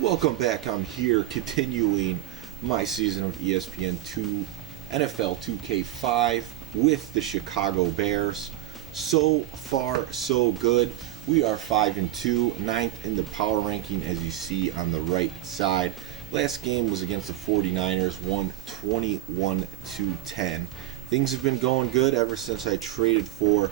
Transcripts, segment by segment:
Welcome back. I'm here continuing my season of ESPN 2 NFL 2K5 with the Chicago Bears. So far, so good. We are 5-2, ninth in the power ranking, as you see on the right side. Last game was against the 49ers, won 21-10. Things have been going good ever since I traded for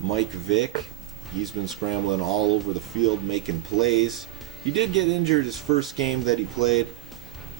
Mike Vick. He's been scrambling all over the field, making plays. He did get injured his first game that he played,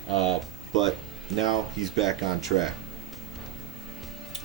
but now he's back on track.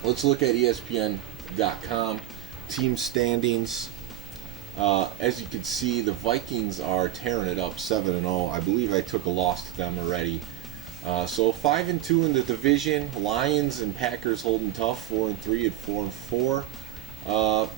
Let's look at ESPN.com team standings. As you can see, the Vikings are tearing it up, 7-0. I believe I took a loss to them already. So 5-2 in the division. Lions and Packers holding tough, 4-3 and 4-4.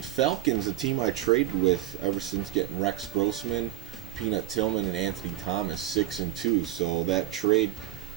Falcons, a team I traded with ever since getting Rex Grossman, Peanut Tillman, and Anthony Thomas, 6-2. So that trade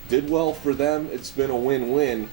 did well for them. It's been a win-win.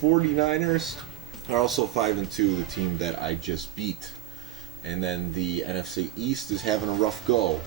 49ers are also 5-2, the team that I just beat. And then the NFC East is having a rough go.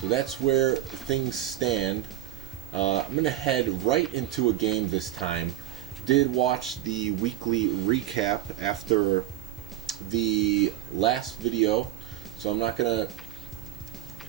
So that's where things stand. I'm going to head right into a game this time. Did watch the weekly recap after the last video, so I'm not going to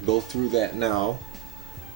go through that now.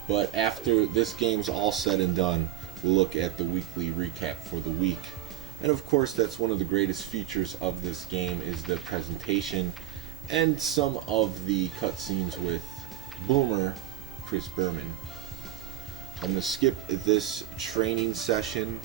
But after this game's all said and done, we'll look at the weekly recap for the week. And of course, that's one of the greatest features of this game is the presentation and some of the cutscenes with Boomer, Chris Berman. I'm going to skip this training session.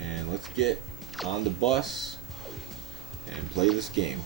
And let's get on the bus and play this game.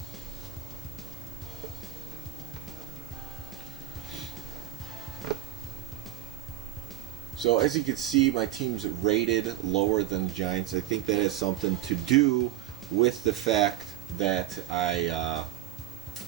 So as you can see, my team's rated lower than the Giants. I think that has something to do with the fact that I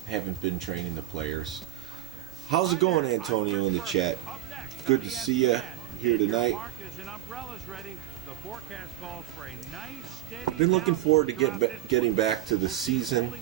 haven't been training the players. How's it going, Antonio, in the chat? Good to see you here tonight. I've been looking forward to getting back to the season.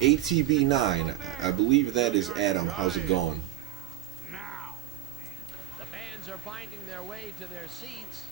ATB9, I believe that is Adam. How's it going?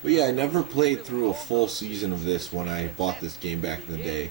But yeah, I never played through a full season of this when I bought this game back in the day.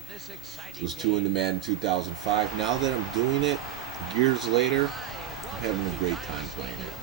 Was too into Madden 2005. Now that I'm doing it years later, I'm having a great time playing it.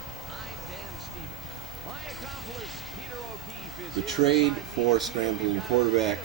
The trade for scrambling quarterback,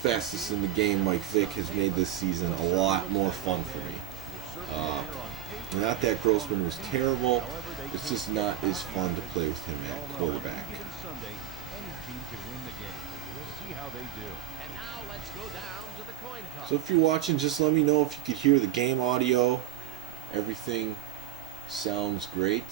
fastest in the game, Mike Vick, has made this season a lot more fun for me. Not that Grossman was terrible, it's just not as fun to play with him at quarterback. So if you're watching, just let me know if you could hear the game audio. Everything sounds great.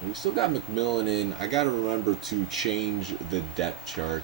And we still got McMillan in. I got to remember to change the depth chart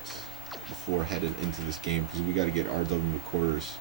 before heading into this game because we got to get RW McQuarters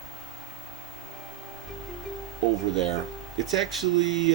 over there. It's actually,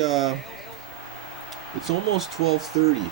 it's almost 12:30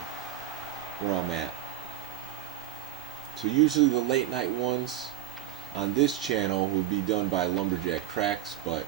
where I'm at. So usually the late night ones on this channel would be done by Lumberjack Cracks, but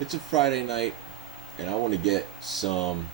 it's a Friday night and I want to get some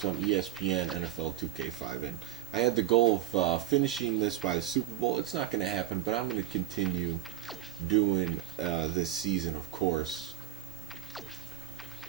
ESPN NFL 2K5 in. I had the goal of finishing this by the Super Bowl. It's not going to happen, but I'm going to continue doing this season, of course.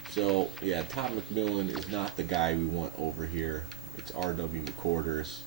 So yeah, Todd McMillan is not the guy we want over here. It's RW McQuarters.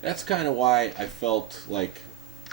That's kind of why I felt like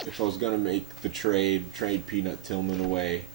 if I was going to make the trade Peanut Tillman away,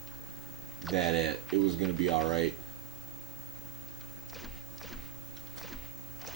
that it was going to be alright.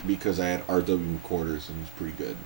Because I had RW McQuarters and it was pretty good.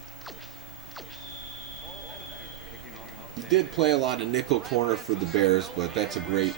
You did play a lot of nickel corner for the Bears, but that's a great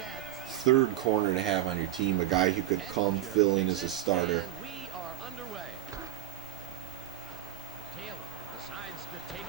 third corner to have on your team. A guy who could come fill in as a starter.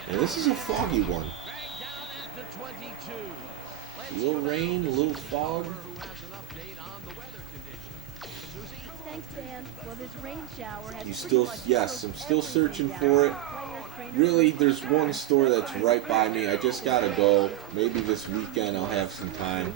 And this is a foggy one. A little rain, a little fog. You still, yes, I'm still searching for it. Really, there's one store that's right by me. I just gotta go. Maybe this weekend I'll have some time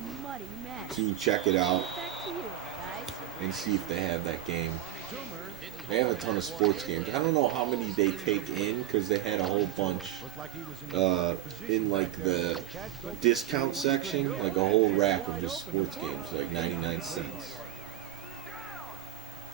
to check it out and see if they have that game. They have a ton of sports games. I don't know how many they take in because they had a whole bunch in like the discount section, like a whole rack of just sports games, like 99 cents.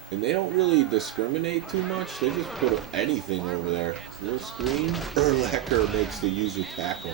And they don't really discriminate too much. They just put anything over there. Little screen. Urlacher makes the user tackle.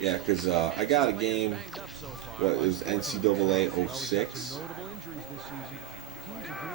Yeah, because I got a game, what, it was NCAA 06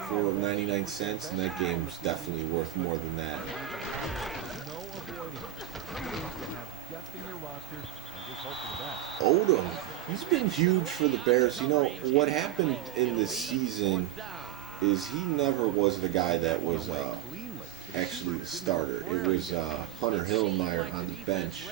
for 99 cents, and that game was definitely worth more than that. Odom, he's been huge for the Bears. You know, what happened in this season is he never was the guy that was actually the starter. It was Hunter Hillmeyer on the bench.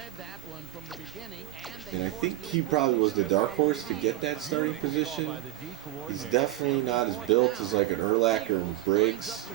And I think he probably was the dark horse to get that starting position. He's definitely not as built as like an Urlacher and Briggs.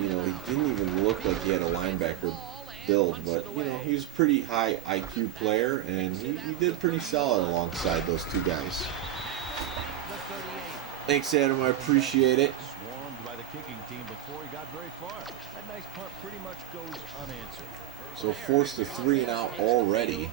You know, he didn't even look like he had a linebacker build, but you know, he was a pretty high IQ player, and he did pretty solid alongside those two guys. Thanks, Adam. I appreciate it. So forced a 3 and out already.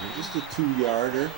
And just a 2-yarder.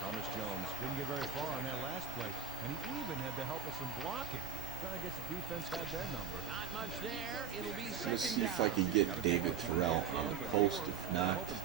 Thomas Jones didn't get very far on that last play, and he even had the help of some blocking. I guess the defense had their number. Not much there. It'll be second. Let's see if I can get David Terrell on the post. If not, then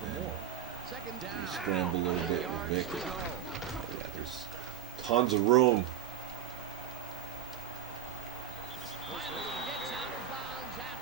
we scramble a little bit with Vic. Oh yeah, there's tons of room.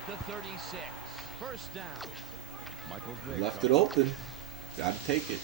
The 36. First down. Michael Vick Left it open. Got to take it.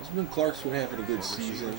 Osman Clark's been having a good season.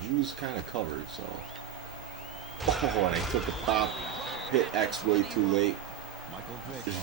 He was kind of covered, so. Oh, and I took a pop. Hit X way too late.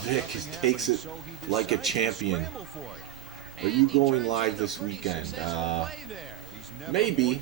Vic takes it like a champion. Are you going live this weekend? Maybe.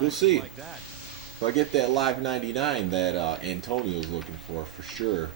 We'll see. If I get that live 99 that Antonio's looking for sure.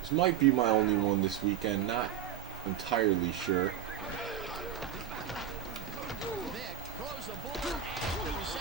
This might be my only one this weekend, not entirely sure.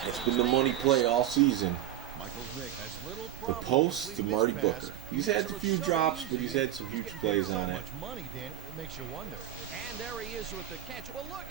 It's been the money play all season. The post to Marty Booker. He's had a few drops, but he's had some huge plays on it. And there he is with the catch. Well, look,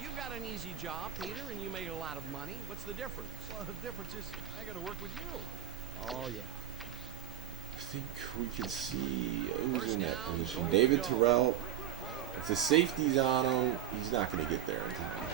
you got an easy job, Peter, and you made a lot of money. What's the difference? Well, the difference is I got to work with you. Oh, yeah. I think we can see who's in that position. David Terrell. If the safety's on him, he's not going to get there in time.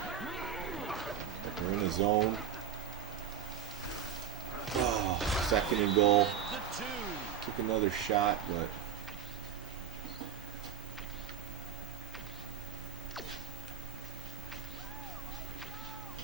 We're in the zone. Oh, second and goal. Took another shot, but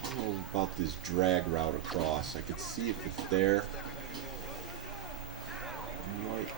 I don't know about this drag route across. I could see if it's there. Might.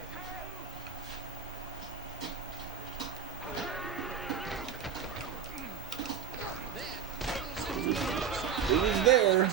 It was there,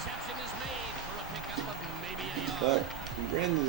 but he ran the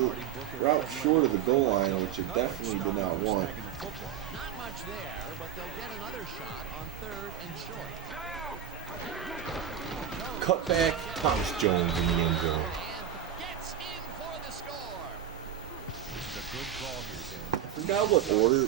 route short of the goal line, which it definitely did not want. Not much there, but they'll get another shot on third and short. Cut back, Thomas Jones in the end zone. Gets in for the score. This is a good call here, Dan. I forgot what order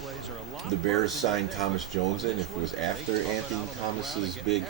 the Bears signed Thomas Jones in, if it was after Anthony Thomas's big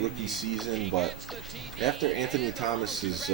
rookie season, but after Anthony Thomas's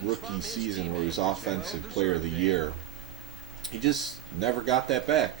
rookie season where he was Offensive Player of the Year, he just never got that back.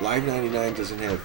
Live 99 doesn't have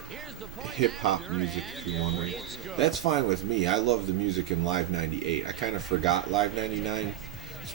hip-hop music, if you're wondering. That's fine with me. I love the music in Live 98. I kind of forgot Live 99's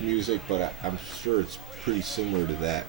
music, but I'm sure it's pretty similar to that.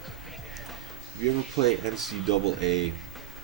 Have you ever played NCAA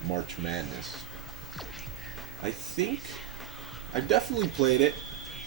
March Madness? I think I definitely played it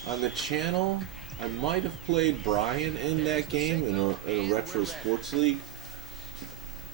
on the channel. I might have played Brian in that game in a retro sports league,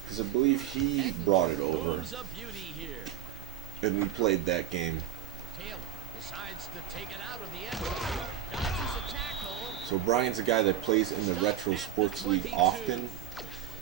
because I believe he brought it over and we played that game. So Brian's a guy that plays in the retro sports league often,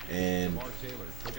and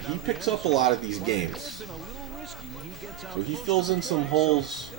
he picks up a lot of these games. So he fills in some holes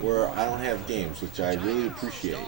where I don't have games, which I really appreciate.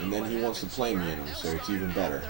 And then he wants to play me in them, so it's even better.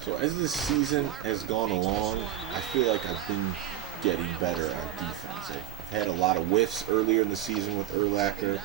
So as this season has gone along, I feel like I've been getting better on defense. I've had a lot of whiffs earlier in the season with Urlacher,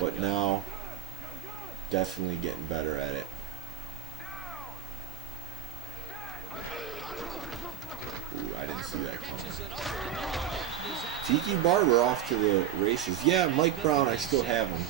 but now definitely getting better at it. Ooh, I didn't see that coming. Tiki Barber off to the races. Yeah, Mike Brown, I still have him.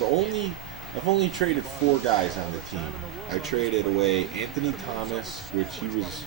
I've only traded 4 guys on the team. I traded away Anthony Thomas, which he was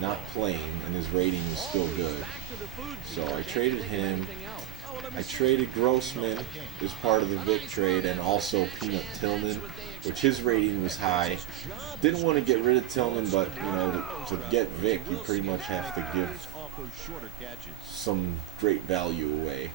not playing, and his rating was still good. So I traded him. I traded Grossman as part of the Vic trade, and also Peanut Tillman, which his rating was high. Didn't want to get rid of Tillman, but you know, to get Vic, you pretty much have to give some great value away.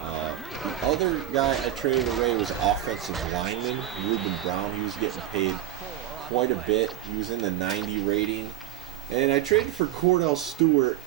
The other guy I traded away was offensive lineman Ruben Brown. He was getting paid quite a bit. He was in the 90 rating. And I traded for Cordell Stewart,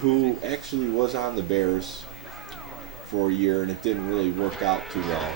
who actually was on the Bears for a year, and it didn't really work out too well.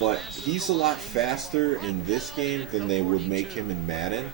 But he's a lot faster in this game than they would make him in Madden.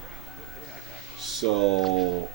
So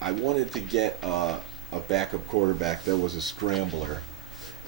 I wanted to get a backup quarterback that was a scrambler,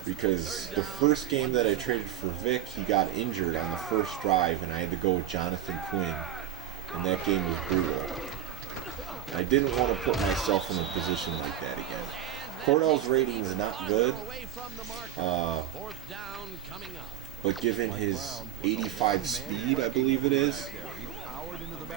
because the first game that I traded for Vic, he got injured on the first drive, and I had to go with Jonathan Quinn, and that game was brutal. I didn't want to put myself in a position like that again. Cordell's rating is not good, but given his 85 speed, I believe it is,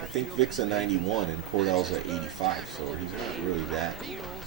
I think Vic's a 91 and Cordell's at 85, so he's not really that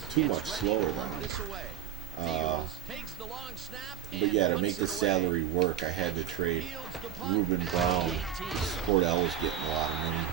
too much slower than him. But yeah, to make the salary work, I had to trade Ruben Brown. Cordell was getting a lot of money.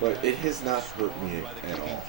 But it has not hurt me at all.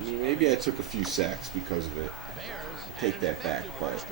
I mean, maybe I took a few sacks because of it. I take that back, but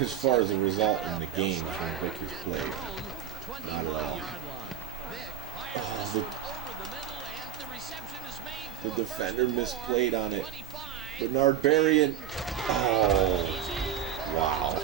as far as the result in the games when Vic has played, not at all. Oh, the defender misplayed on it. Bernard Berrien. Oh, wow.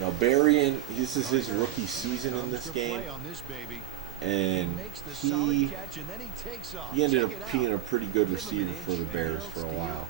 Now Berrien, this is his rookie season in this game, and he ended up being a pretty good receiver for the Bears for a while.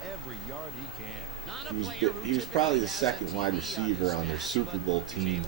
He was probably the second wide receiver on their Super Bowl team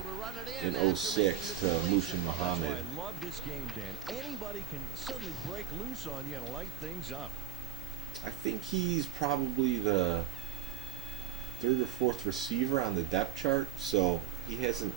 in 06 to Mushin Muhammad. I think he's probably the 3rd or 4th receiver on the depth chart, so he hasn't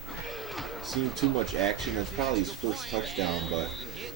seen too much action. That's probably his first touchdown, but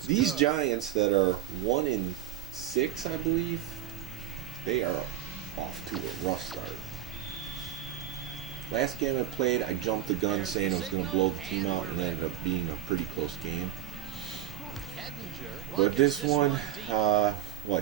these Giants that are 1-6, I believe, they are off to a rough start. Last game I played, I jumped the gun saying I was going to blow the team out, and it ended up being a pretty close game. But this one,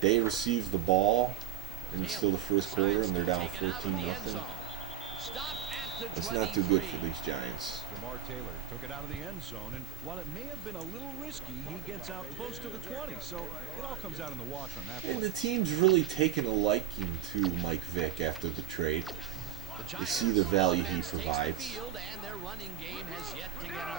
they received the ball in still the first quarter, and they're down 14-0. It's not too good for these Giants. Jamar Taylor took it out of the end zone, and while it may have been a little risky, he gets out close to the 20, so it all comes out in the wash on that play. And the team's really taken a liking to Mike Vick after the trade. They see the value he provides.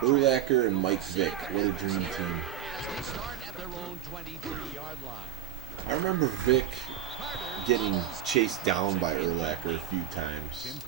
Urlacher and Mike Vick, what a dream team. I remember Vick getting chased down by Urlacher a few times.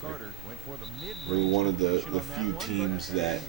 We're one of the few teams that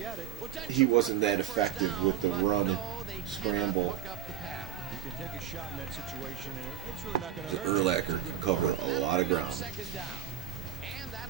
he wasn't that effective with the run and scramble. The Urlacher could cover a lot of ground.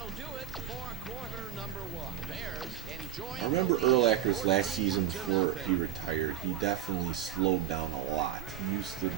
that'll do it for quarter number one. Bears enjoying. I remember Urlacher's last season before he retired. He definitely slowed down a lot. He used to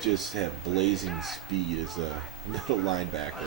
just have blazing speed as a middle linebacker.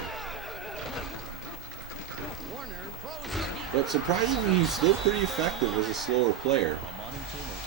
But surprisingly, he's still pretty effective as a slower player.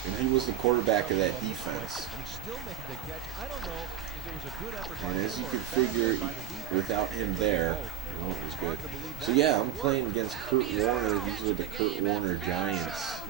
And he was the quarterback of that defense. And as you can figure, without him there, it was good. So yeah, I'm playing against Kurt Warner. These were the Kurt Warner Giants.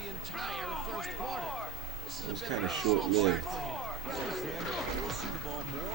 It was kind of short-lived.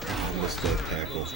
I missed that tackle.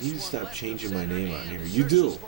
You need to stop changing my name on here. You do.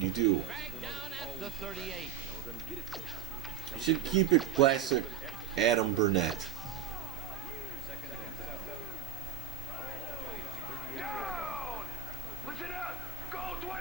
You do. You should keep it classic Adam Burnett.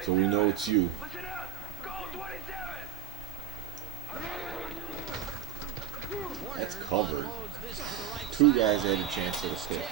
So we know it's you. That's covered. Two guys had a chance at a pick.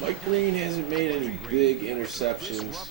Mike Green hasn't made any big interceptions,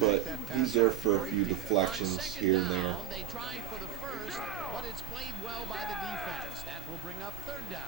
but he's there for a few deflections here and there. They try for the first, but it's played well by the defense. That will bring up third down.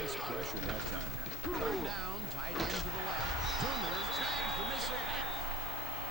Nice pressure that time. Third down, tight end to the left. Turner tags the missile.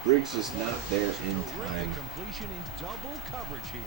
Briggs is not there in time. Completion in double coverage here.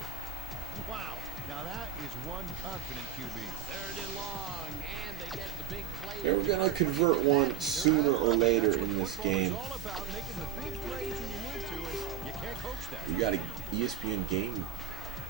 Wow. Now that is one confident QB. Third and long, and they get the big play. They were going to convert one sooner or later in this game. It's all about making the big plays when you need to, and you can't coach that. We got an ESPN game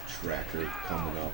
tracker coming up.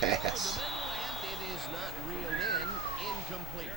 Pass. It is not reeled in, incomplete.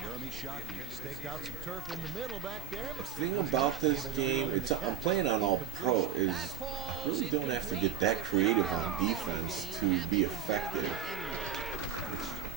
Jeremy Shockey staked out some turf in the middle back there. The thing about this game, I'm playing on All Pro, is I really don't have to get that creative on defense to be effective.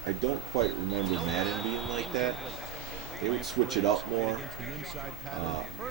I don't quite remember Madden being like that. They would switch it up more.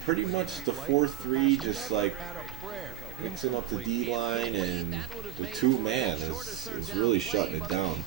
Pretty much the 4-3, just like mixing up the D-line, and the two-man is really shutting it down.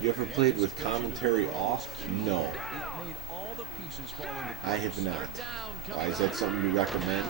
You ever played with commentary off? No. I have not. Why, is that something you recommend?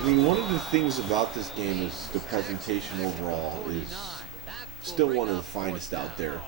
I mean, one of the things about this game is the presentation overall is still one of the finest out there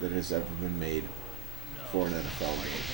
that has ever been made for an NFL game.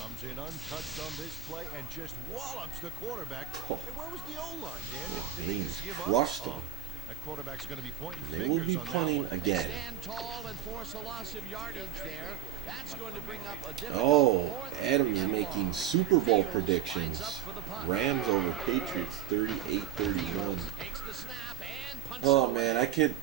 Comes in untouched on this play and just wallops the quarterback. Oh. Hey, where was the O-line, Dan? They Did just give up? crushed them. That quarterback's going to be pointing They will be fingers on that punting one. again. Stand tall and force a loss of yardage there. That's going to bring up a difficult Oh, fourth Adam's and making long. Super Bowl Fields predictions. lines up for the punt. Rams over Patriots, 38-31. Takes the snap and punts Oh it man, away. I could.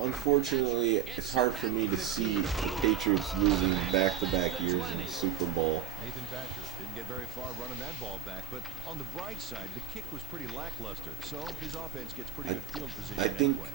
Unfortunately, it's hard for me to see the Patriots losing back-to-back years in the Super Bowl. Nathan Batcher didn't get very far running that ball back, but on the bright side, the kick was pretty lackluster, so his offense gets pretty good field position. I think anyway.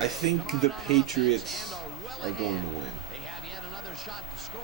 I think the Patriots are going to win. They have yet another shot to score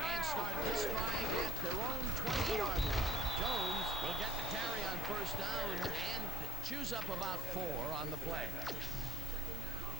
and start this drive at their own 20-yard line. Jones will get the carry on first down and chews up about 4 on the play.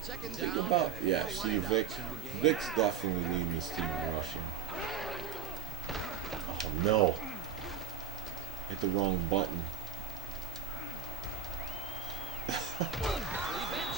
Second Think down. about, yeah, see Vic's definitely leading this team in rushing. Oh no. Hit the wrong button.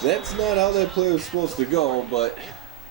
That's not how that play was supposed to go, but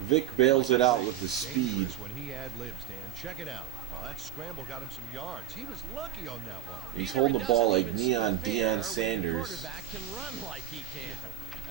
Vic bails it out with the speed. When he ad-libs, Dan, check it out. Oh, that scramble got him some yards. He was lucky on that one. He's holding the ball like Neon Deion Sanders. Quarterback can run like he can.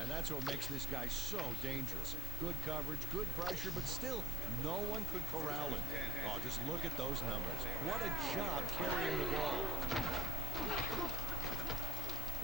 And that's what makes this guy so dangerous. Good coverage, good pressure, but still, no one could corral him. Oh, just look at those numbers. What a job carrying the ball.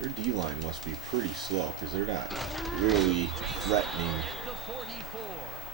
Their D-line must be pretty slow because they're not really threatening. The 44.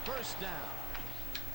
First down.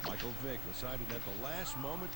Michael Vick decided at the last moment.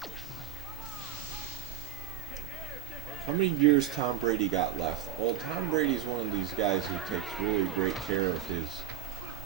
How many years Tom Brady got left? Well, Tom Brady's one of these guys who takes really great care of his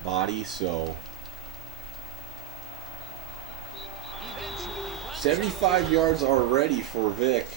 body, so 75 yards already for Vic.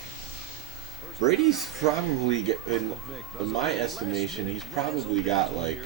Brady's probably, in my estimation, he's probably got like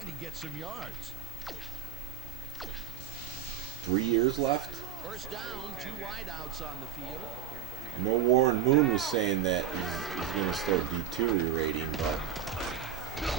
And he gets some yards. 3 years left. First down, 2 wideouts on the field. I know Warren Moon was saying that he's going to start deteriorating, but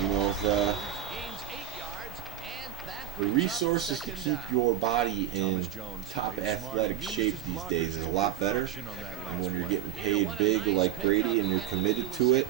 you know, Gains 8 yards, and that the brings up resources to second keep down. your body in top athletic shape these days is a lot better. And when you're getting paid big like Brady and you're committed to it,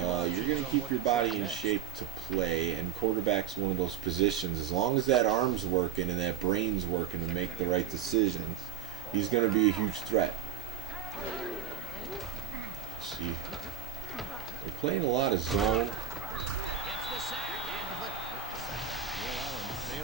you're going to keep your body in shape to play. And quarterback's one of those positions. As long as that arm's working and that brain's working to make the right decisions, he's going to be a huge threat. Let's see. They're playing a lot of zone.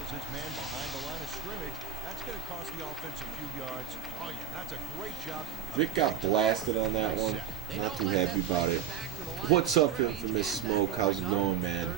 His man behind the line of scrimmage. That's going to cost the offense a few yards. Oh, yeah, that's a great job. Vic got blasted on that one. Not too happy about it. What's up, Infamous Smoke? How's it going, man?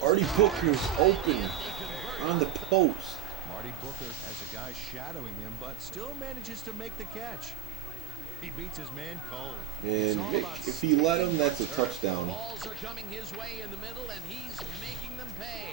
Artie Booker's open on the post. Marty Booker has a guy shadowing him, but still manages to make the catch. He beats his man cold. And Vic, if he let him, that's a touchdown. Balls are coming his way in the middle, and he's making them pay.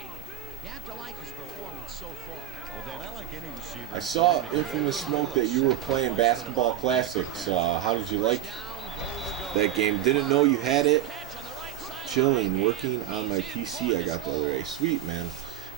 You have to like his performance so far. Well, Dan, I like any receiver. I saw, Infamous Smoke, that you were playing Basketball Classics. How did you like that game? Didn't know you had it. Chilling, working on my PC I got the other day. Sweet, man.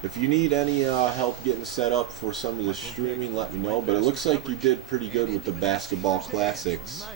If you need any help getting set up for some of the streaming, let me know. But it looks like you did pretty good with the Basketball Classics.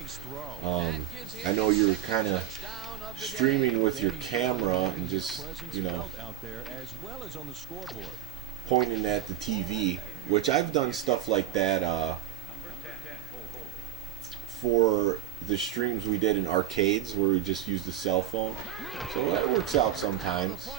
I know you're kind of streaming with your camera and just, you know, pointing at the TV, which I've done stuff like that for the streams we did in arcades where we just used the cell phone. So that works out sometimes.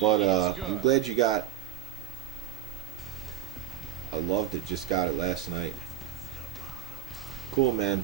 But I'm glad you got. I loved it. Just got it last night. Cool, man.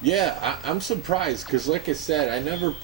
Yeah, I'm surprised because, like I said, I never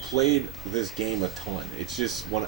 played this game a ton. It's just when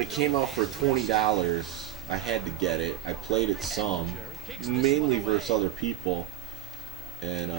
it came out for $20, I had to get it. I played it some, mainly versus other people, and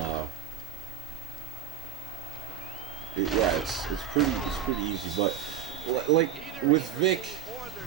yeah, it's pretty easy. But like with Vic,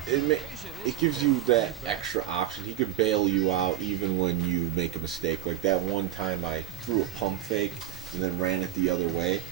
it gives you that extra option. He could bail you out even when you make a mistake. Like that one time I threw a pump fake and then ran it the other way.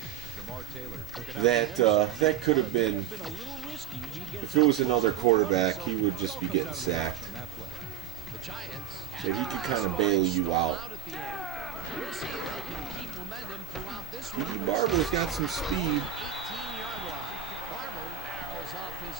That could have been, if it was another quarterback, he would just be getting sacked. So he could kind of bail you out. Stevie Barber's got some speed.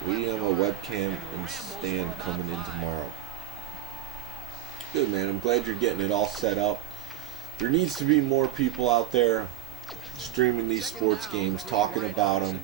We have a webcam and stand coming in tomorrow. Good, man. I'm glad you're getting it all set up. There needs to be more people out there streaming these sports games, talking about them.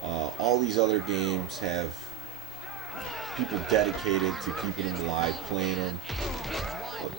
All these other games have people dedicated to keeping them alive, playing them.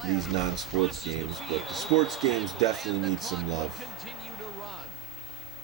These non-sports games, but the sports games definitely need some love.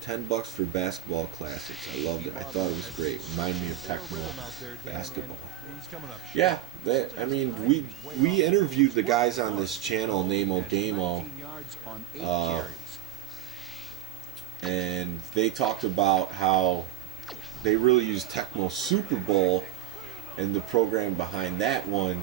$10 for Basketball Classics. I loved it. I thought it was great. Reminded me of Tecmo basketball. Yeah, I mean, we interviewed the guys on this channel, Namo Gamo, and they talked about how they really used Tecmo Super Bowl and the program behind that one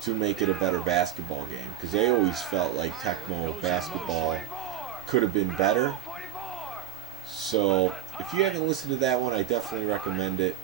to make it a better basketball game, because they always felt like Tecmo basketball could have been better. So if you haven't listened to that one, I definitely recommend it.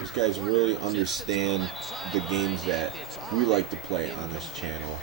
These guys really understand the games that we like to play on this channel,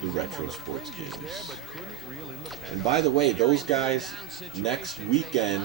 the retro sports games. And by the way, those guys, next weekend,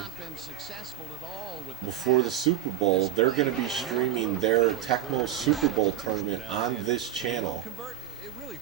before the Super Bowl, they're going to be streaming their Tecmo Super Bowl tournament on this channel.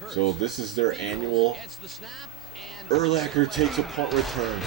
So this is their annual. Urlacher takes a punt return.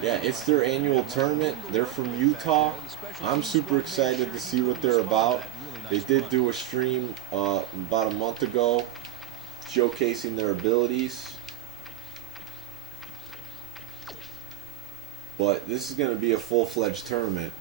Yeah, it's their annual tournament. They're from Utah. I'm super excited to see what they're about. They did do a stream about a month ago showcasing their abilities. But this is going to be a full-fledged tournament.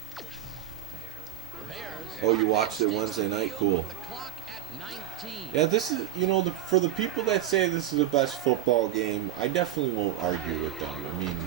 Oh, you watched it Wednesday night? Cool. The clock at 19. Yeah, this is, for the people that say this is the best football game, I definitely won't argue with them. I mean,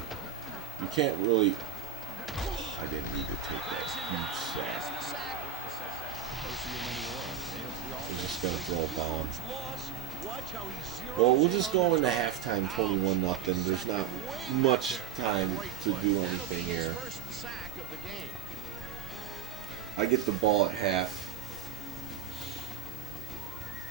you can't really... I didn't need to take that huge sack. I'm just going to throw a bomb. Well, we'll just go into halftime 21-0. There's not much time to do anything here. I get the ball at half.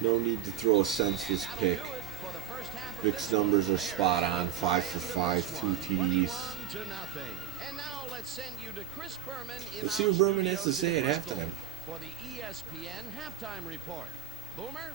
No need to throw a senseless pick. Vic's numbers are spot on. 5 for 5, 2 TDs. Let's see what Berman has to say at halftime. For the ESPN halftime report. Boomer?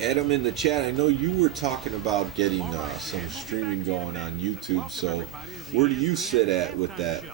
Adam in the chat, I know you were talking about getting some streaming going on YouTube, so where do you sit at with that?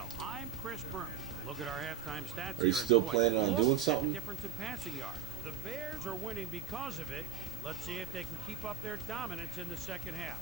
Look at our halftime stats. Are you still planning on doing something? Difference in passing yards. The Bears are winning because of it. Let's see if they can keep up their dominance in the second half.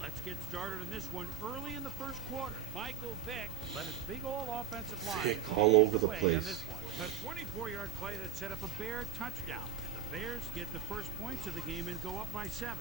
Let's get started in this one early in the first quarter. Michael Vick led his big all-offensive line. Vick all over the place. A 24-yard play that set up a Bear touchdown. The Bears get the first points of the game and go up by 7.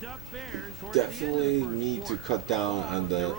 The Bears definitely need to cut down on the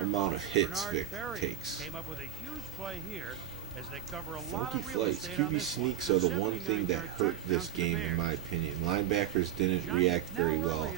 amount of hits Vick takes. Came up with a huge play here as they cover a Funky lot of real flights. estate on QB this one. sneaks are the one thing that hurt this game, in my opinion. Linebackers didn't react very well.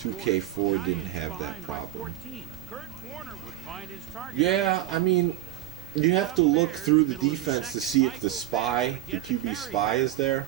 2K4 didn't have that problem. Yeah, I mean, you have to look through the defense to see if the QB spy is there.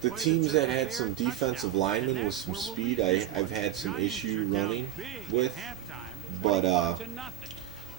The teams that had some defensive linemen with some speed, I've had some issue running with. But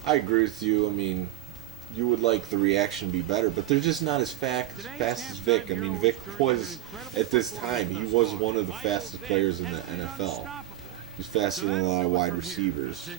I agree with you. I mean, you would like the reaction to be better, but they're just not as fast as Vick. I mean, Vick was, at this time, he was one of the fastest players in the NFL. He's faster than a lot of wide receivers.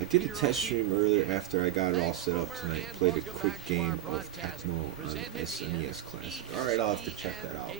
I did a test stream earlier after I got it all set up tonight. Played a quick game of Tecmo on SNES Classic. Alright, I'll have to check that out.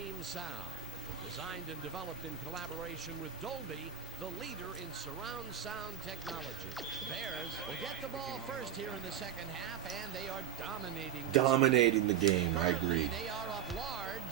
Designed and developed in collaboration with Dolby, the leader in surround sound technology. Bears will get the ball first here in the second half, and they are dominating the game. I agree. They are up large,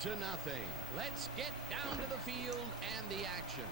21-0. Let's get down to the field and the action.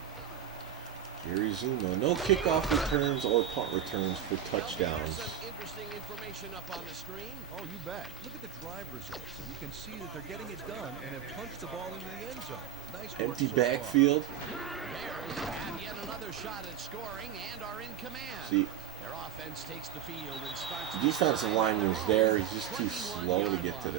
Gary Zuma, no kickoff returns or punt returns for touchdowns. Some interesting information up on the screen. Oh, you bet. Look at the drive results. You can see that they're getting it done and have punched the ball into the end zone. Nice work Empty so backfield. Bears have yet another shot at scoring and are in command. See, their offense takes the field and starts. the defensive lineman was there. He's just too slow to get to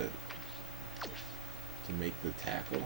make the tackle.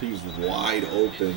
He was wide open.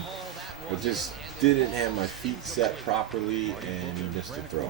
I just didn't have my feet set properly, and he missed the throw.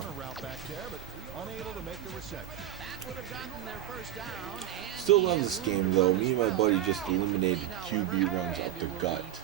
Still love this game, though. Me and my buddy just eliminated QB runs up the gut.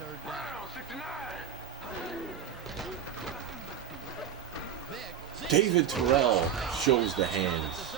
David Terrell shows the hands.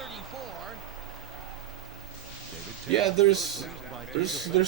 Yeah, there's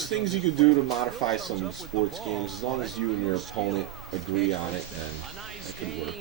things you could do to modify some sports games as long as you and your opponent agree on it, and that could work.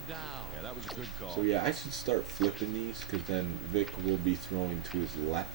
Yeah, that was a good call. So yeah, I should start flipping these because then Vic will be throwing to his left.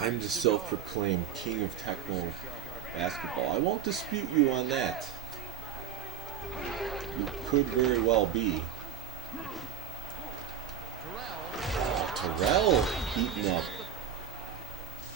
I'm the self-proclaimed king of Tecmo basketball. I won't dispute you on that. You could very well be. Terrell beaten up.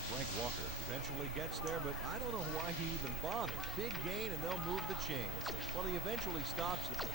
Frank Walker eventually gets there, but I don't know why he even bothered. Big gain, and they'll move the chains. Well, he eventually stops it.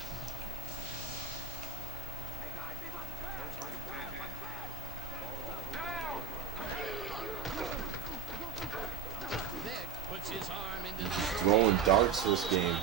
Puts his arm into He's throwing darts this game.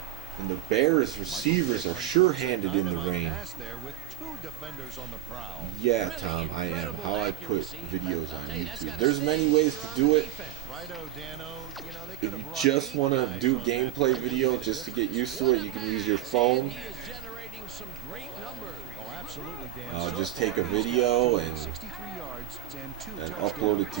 In And the Bears receivers are sure-handed in the rain. Pass there with two defenders on the prowl. Yeah, Tom, I am. How I put videos on YouTube. There's many ways to do it. Righto, Dano. You know, they If could you have brought just 8 want to guys do on that gameplay play. video just to get used to it, you can use your phone. He is generating some great numbers. Oh, absolutely, Dan. Just take a video and 63 yards and 2 upload it to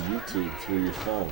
YouTube through your phone.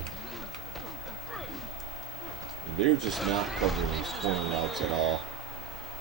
And they're just not covering these corner routes at all.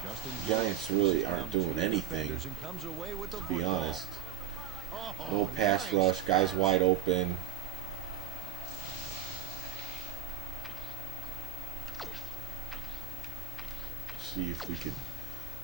The Giants really aren't doing anything, to be honest. No pass rush, guys wide open. See if we could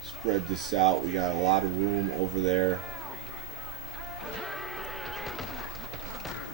spread this out. We got a lot of room over there.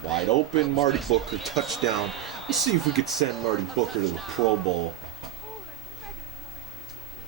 Wide open, Marty Booker, touchdown. Let's see if we could send Marty Booker to the Pro Bowl.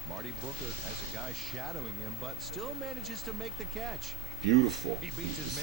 Marty Booker has a guy shadowing him, but still manages to make the catch. Beautiful.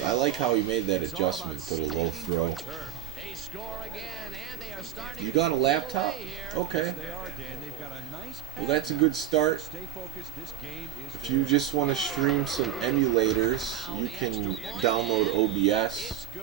I like how he made that adjustment to the low throw. They score again, and they are starting. You got a laptop? Okay. They are, Dan. They've got a nice Well, that's a good start. Stay focused. This game is If you just want to stream some emulators, you can download OBS. It's good.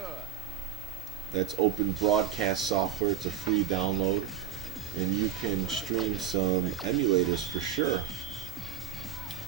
That's open broadcast software. It's a free download. And you can stream some emulators for sure.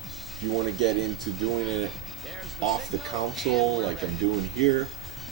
If you want to get into doing it off the console like I'm doing here,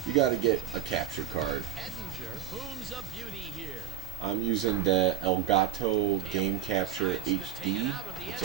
you got to get a capture card. Edinger, whom's a beauty here. I'm using the Elgato Game Capture HD. It's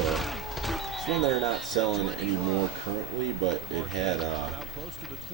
one they're not selling anymore currently, but it had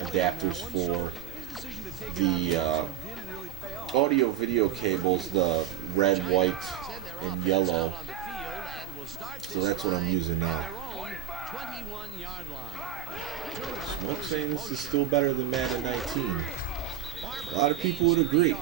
adapters for the audio video cables, the red, white, and yellow. So that's what I'm using now. Smoke saying this is still better than Madden 19. A lot of people would agree.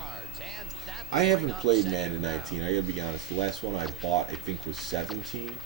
I haven't played Madden 19, I gotta be honest. The last one I bought, I think, was 17.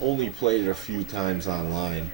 Only played it a few times online.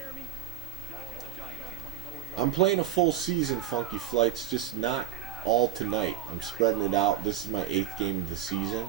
I'm playing a full season, Funky Flights, just not all tonight. I'm spreading it out. This is my 8th game of the season.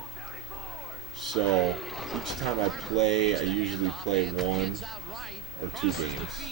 So, each time I play, I usually play 1 or 2 games.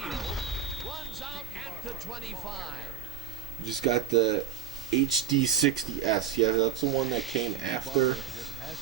You just got the HD60S. Yeah, that's the one that came after.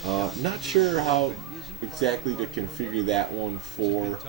Not sure how exactly to configure that one for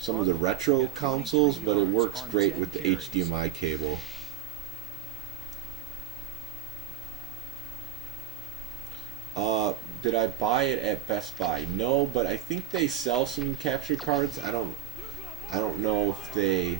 some of the retro consoles, but it works great with the HDMI cable. Did I buy it at Best Buy? No, but I think they sell some capture cards. I don't know if they...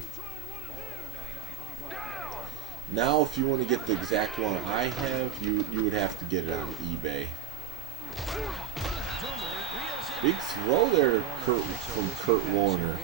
Now, if you want to get the exact one I have, you would have to get it on eBay. Big throw there from Kurt Warner.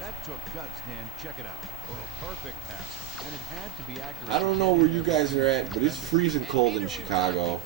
That took guts, Dan. Check it out. Oh, perfect pass. And it had to be accurate. I don't know where you guys are at, but it's freezing cold in Chicago.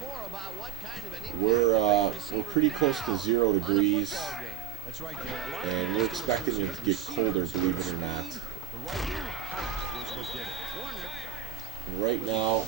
We're pretty close to 0 degrees, and we're expecting it to get colder, believe it or not. Right now,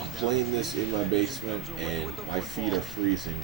I'm playing this in my basement, and my feet are freezing.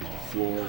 The floor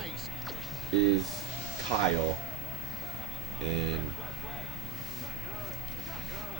is tile, and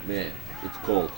man, it's cold.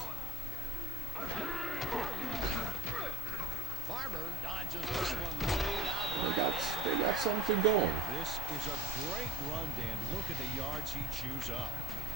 They got something going. This is a great run, Dan. Look at the yards he chews up.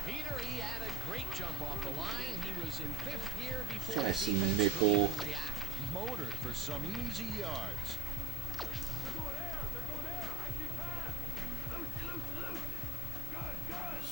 Peter, he had a great jump off the line. He was in 5th gear before Try some defense nickel. could react. Motored for some easy yards.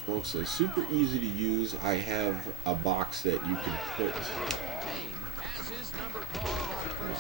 Folks, it's super easy to use. I have a box that you can put.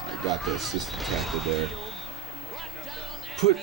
I got the assistant captain there. Put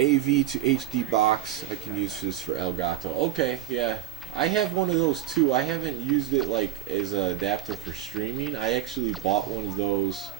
AV to HD box. I can use this for Elgato. Okay, yeah. I have one of those too. I haven't used it like as an adapter for streaming. I actually bought one of those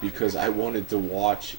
because I wanted to watch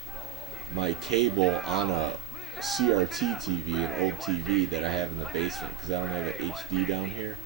my cable on a CRT TV, an old TV that I have in the basement because I don't have an HD down here.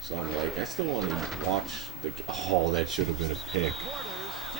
So I'm like, I still want to watch the... Oh, that should have been a pick.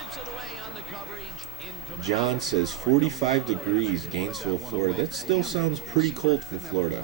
Chips it away on the coverage. Incomplete. John says 45 degrees, Gainesville, Florida. That still sounds pretty cold for Florida.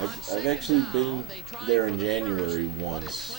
I've actually been there in January once.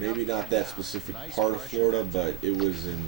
Maybe not that specific part of Florida, but it was in.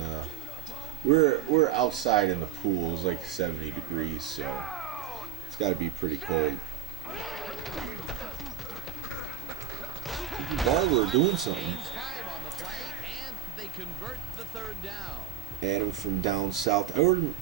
We're outside in the pool. It was like 70 degrees, so it's got to be pretty cold. Barber doing something. Adam from down south. I ordered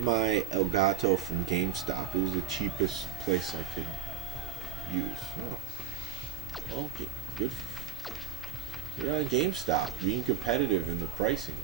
my Elgato from GameStop. It was the cheapest place I could use. Oh. Okay, good. You're on GameStop, being competitive in the pricing.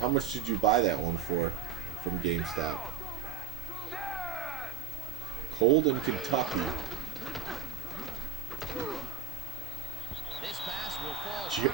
How much did you buy that one for from GameStop? Cold in Kentucky.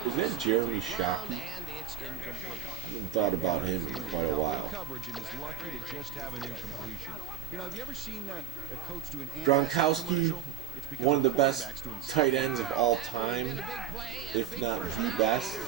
Is that Jeremy Shockey? I haven't thought about him in quite a while. Gronkowski, one of the best tight ends of all time, if not the best.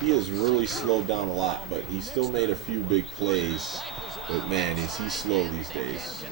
He has really slowed down a lot, but he still made a few big plays. But man, is he slow these days.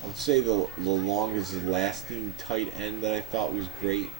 I would say the longest lasting tight end that I thought was great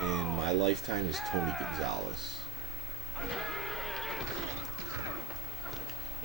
in my lifetime is Tony Gonzalez.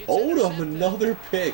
Odom, another pick.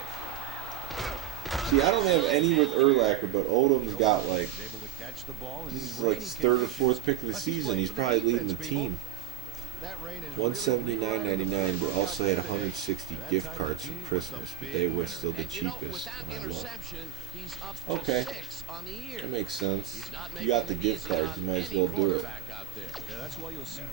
See, I don't have any with Urlacher, but Odom's got like, this is like his third or fourth pick of the season. He's probably leading the team. $179.99, but also had 160 gift cards from Christmas, but they were still the cheapest. Okay, that makes sense. You got the gift cards, you might as well do it.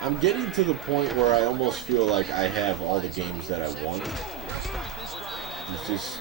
I'm getting to the point where I almost feel like I have all the games that I want. It's just,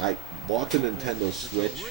I bought the Nintendo Switch,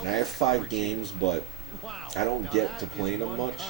and I have 5 games, but I don't get to playing them much.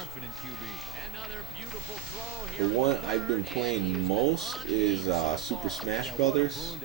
The one I've been playing most is Super Smash Brothers,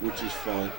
which is fun.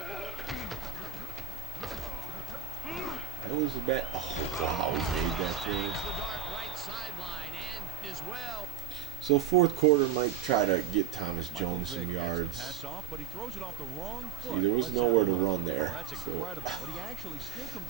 That was a bad. Oh wow, he made that thing. So fourth quarter might try to get Thomas Jones some yards. See, there was nowhere to run there. So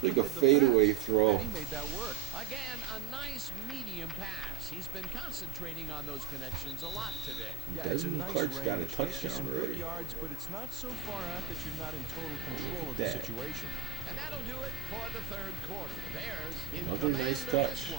like a fadeaway throw. Again, a nice medium pass. He's been concentrating on those connections a lot today. Desmond Clark's got a touchdown already. But it's not so far out that you're not in total control of the situation. And that'll do it for the third quarter. The Bears in Another nice touch.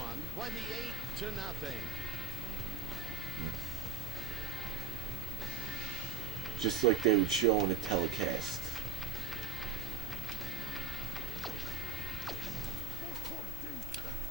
28-0. Just like they would show on a telecast.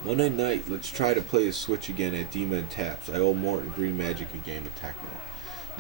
Monday night, let's try to play a Switch again at Dima and Taps. I owe Morton Green Magic a game of Tecmo.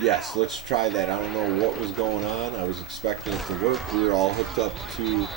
Yes, let's try that. I don't know what was going on. I was expecting it to work. We were all hooked up to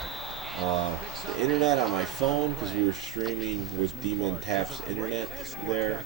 the internet on my phone because we were streaming with Dima and Taps internet there.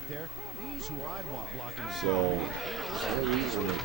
So, for some reason it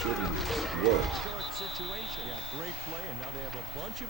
shouldn't work.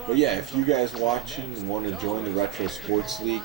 But yeah, if you guys watching want to join the Retro Sports League,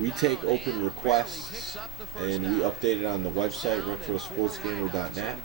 we take open requests and we update it on the website, retrosportsgamer.net.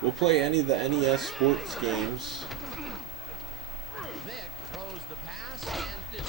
We'll play any of the NES sports games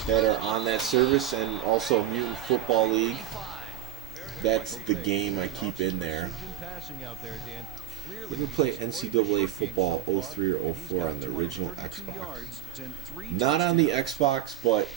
that are on that service, and also Mutant Football League. That's the game I keep in there. We're going to play NCAA Football 03 or 04 on the original Xbox. Not on the Xbox, but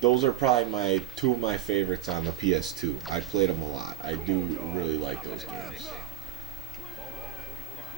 those are probably two of my favorites on the PS2. I played them a lot. I do really like those games.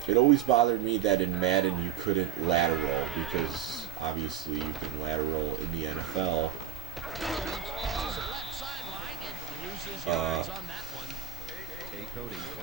It always bothered me that in Madden you couldn't lateral, because obviously you can lateral in the NFL.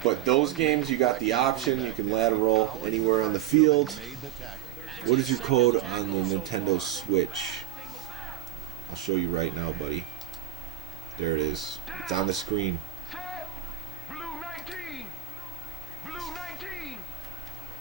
But those games, you got the option. You can lateral anywhere on the field. What is your code on the Nintendo Switch? I'll show you right now, buddy. There it is. It's on the screen.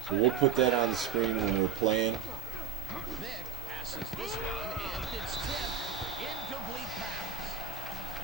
So we'll put that on the screen when we're playing. misses this one, and it's tipped. Incomplete pass.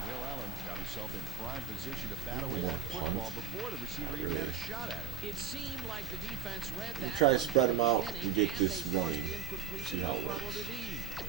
Will Allen got himself in prime position to bat away that football before the receiver even had a shot at it. It seemed like the defense read that. Try to spread them out and get this running. See how it works.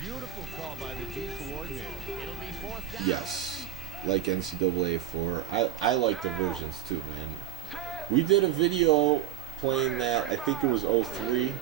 Beautiful call by the D coordinator. It'll be fourth down. Yes, like NCAA 4. I like the versions too, man. We did a video playing that, I think it was 03.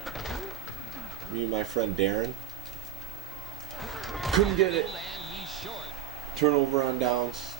Me and my friend Darren. Couldn't get it. And he's short. Turnover on downs.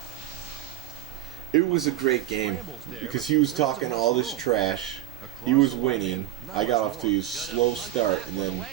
It was a great game because he was talking all this trash. He was winning. I got off to a slow start, and then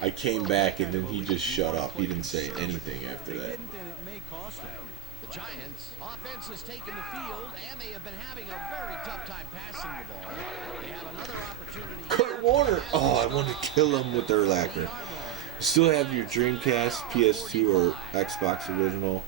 I came back, and then he just shut up. He didn't say anything after that. The Giants offense has taken the field, and they have been having a very tough time passing the ball. They have another opportunity. Kurt Warner. Oh, I want to kill him with their lacquer. Still have your Dreamcast, PS2, or Xbox original.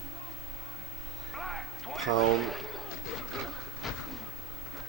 Pound.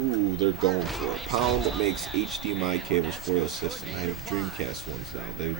Ooh, they're going for it. Pound that makes HDMI cables for the system. I have Dreamcast ones now. They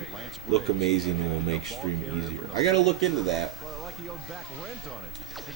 look amazing and will make stream easier. I gotta look into that.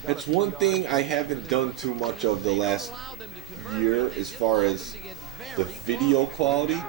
That's one thing I haven't done too much of the last year as far as the video quality.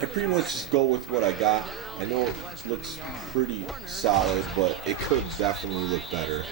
I pretty much just go with what I got. I know it looks pretty solid, but it could definitely look better.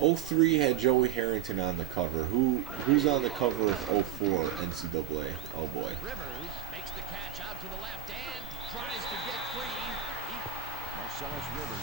03 had Joey Harrington on the cover. Who's on the cover of 04 NCAA? Oh boy. Rivers makes the catch out to the left and tries to get free.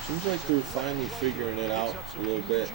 Seems like they're finally figuring it out a little bit.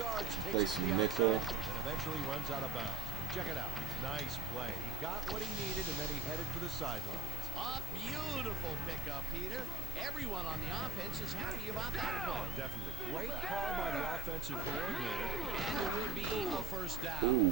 Play some nickel. And eventually runs out of bounds. Check it out. Nice play. He got what he needed, and then he headed for the sidelines. A beautiful pickup, Peter. Everyone on the offense is happy about that play. Definitely. Great call by the offensive coordinator. And it will be a first down. Ooh.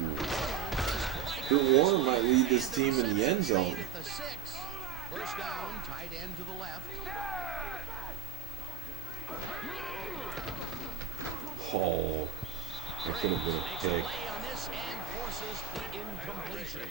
Kurt Warner might lead this team in the end zone. At the 6. First down, tight end to the left. Oh, that could have been a pick. On this and forces the incompletion.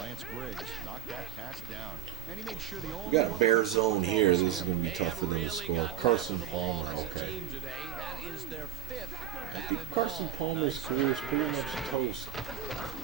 Lance Briggs knocked that pass down. And he made sure the only We got a bare zone here. This is going to be tough for them to score. Carson Palmer, okay. That is their 5th. I think Carson Palmer's career is pretty much toast.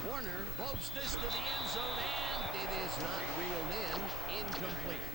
Warner floats this to the end zone, and it is not reeled in. Incomplete.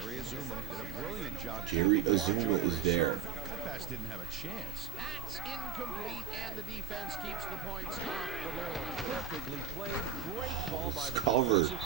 Jerry Azuma did a brilliant job. Jerry Azuma is there. That pass didn't have a chance. That's incomplete, and the defense keeps the points off the board. Perfectly played. Great call by It's the covered. defensive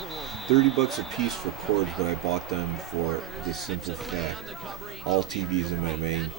coordinator. $30 a piece for cords, but I bought them for the simple fact all TVs in my man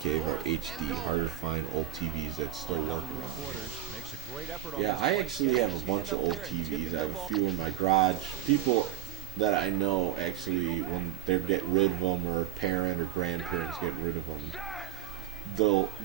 cave are HD. Harder to find old TVs that still work around here. Makes a great effort on Yeah, this I play. actually have a bunch of old TVs. I have a few in my garage. People that I know actually, when they get rid of them, or a parent or grandparents get rid of them,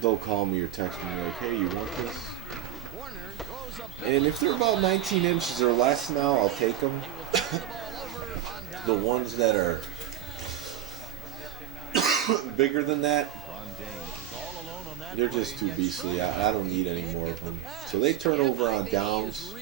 they'll call me or text me like, "Hey, you want this?" Warner throws up And if they're about 19 inches or less now, I'll take them. The ones that are bigger than that, Ron Dane is all alone on that they're play just too and gets beastly. stripped. I don't need any more of them. So they turn over on downs.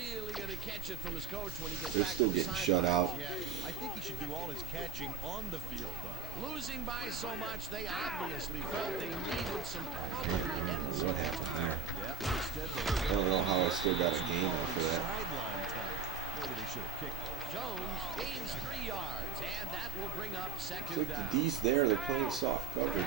They're still getting shut out. Yeah, I think he should do all his catching on the field, though. Losing by so much, they obviously felt they needed some I cover. don't remember what happened there. Yeah, instead they I don't know how I still got a game after that. sideline time. Maybe they should have kicked it. Jones gains 3 yards, and that will bring up It's second like down. the D's there, they're playing soft coverage.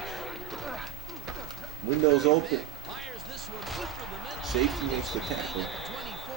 Windows open. Fires this one over the middle. Safety makes the tackle. 24.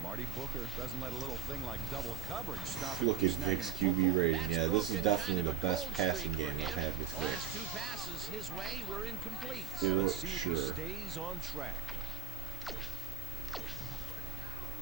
Marty Booker doesn't let a little thing like double coverage stop him Look from at snagging Vic's the football. QB rating. Yeah, this is definitely the best passing game I've had with Vic. Last 2 passes his way were incomplete. For Let's see if he sure. stays on track.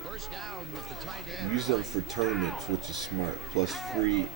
First down with the tight end. Use them for tournaments, which is smart. Plus free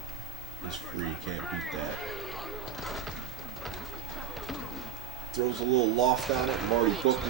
is free. Can't beat that. Throws a little loft on it. Marty Booker.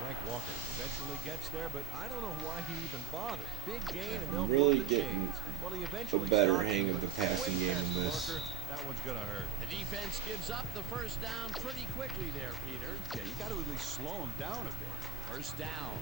Frank Walker eventually gets there, but I don't know why he even bothered. Big gain and they'll I'm really blow the getting chains. Well, he a eventually better stopped hang him of the with a passing quick game catch, in this. Booker. That one's going to hurt. The defense gives up the first down pretty quickly there, Peter. Yeah, you got to at least slow him down a bit. First down.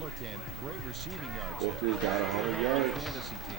Look, Dan, great receiving yards. Booker's there. got 100 yards. Fantasy team.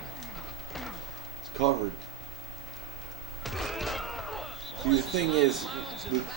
It's covered. See, the thing is,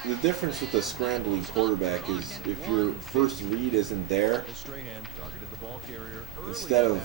the difference with a scrambling quarterback is if your first read isn't there, instead of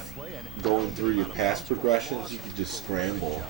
going through your pass progressions, you can just scramble.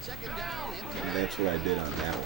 Second down. And that's what I did on that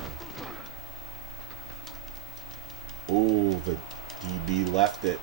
one. Ooh, the DB left it.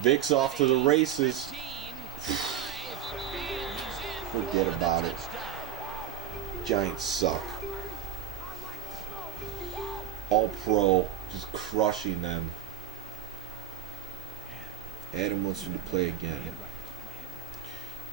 Vic's off to the races. Forget about it. Giants suck. All pro, just crushing them. Adam wants me to play again.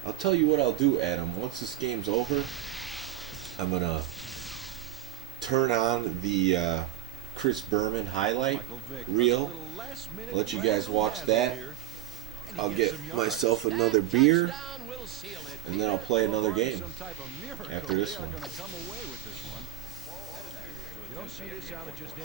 I'll tell you what I'll do, Adam. Once this game's over, I'm gonna turn on the Chris Berman highlight reel. Let you guys watch that. I'll get myself another beer, and then I'll play another game after this one.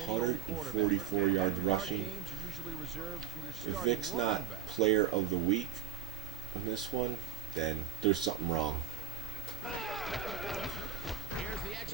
144 yards rushing. If Vic's not player of the week in this one, then there's something wrong.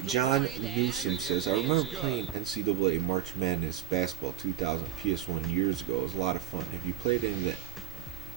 John Newsom says, I remember playing NCAA March Madness basketball 2000 PS1 years ago. It was a lot of fun. Have you played any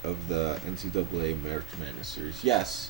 of the NCAA March Madness series? Yes.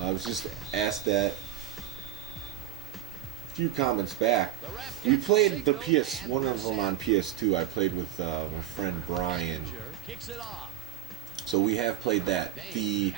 I was just asked that a few comments back. We played the one of them on PS2. I played with my friend Brian. So we have played that. The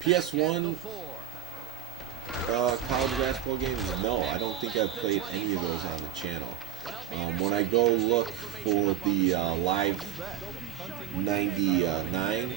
PS1 college basketball games, no, I don't think I've played any of those on the channel. When I go look for the live 99,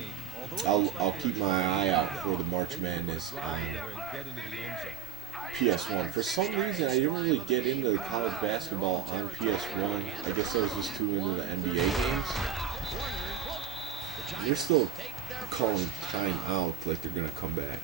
I'll keep my eye out for the March Madness on PS1. For some reason, I didn't really get into the college basketball on PS1. I guess I was just too into the NBA games. They're still calling time out like they're going to come back.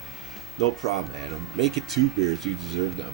No problem, Adam. Make it 2 beers. You deserve them.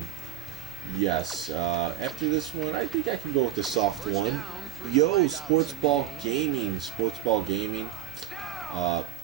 Yes. After this one, I think I can go with the soft one. Yo, Sports Ball Gaming.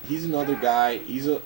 He's another guy. He's a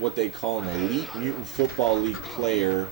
what they call an elite Mutant Football League player.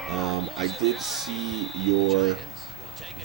I did see your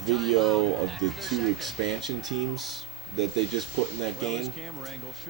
video of the 2 expansion teams that they just put in that game.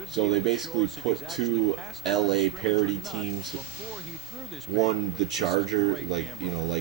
So they basically put 2 LA parody teams. One the Charger, like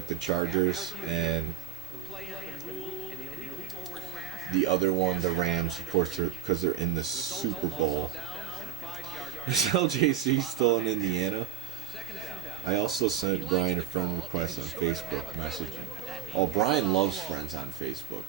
the Chargers, and the other one the Rams, of course, because they're in the Super Bowl. Is LJC still in Indiana? I also sent Brian a friend request on Facebook messaging. Oh, Brian loves friends on Facebook.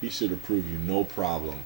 He should approve you, no problem.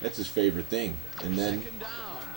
That's his favorite thing. And then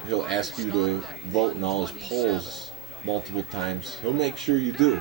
he'll ask you to vote in all his polls multiple times. He'll make sure you do.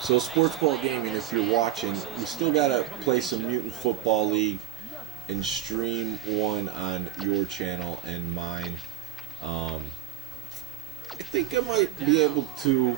So Sports Ball Gaming, if you're watching, you still gotta play some Mutant Football League and stream one on your channel and mine. I think I might be able to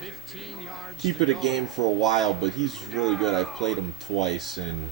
keep it a game for a while, but he's really good. I've played him twice, and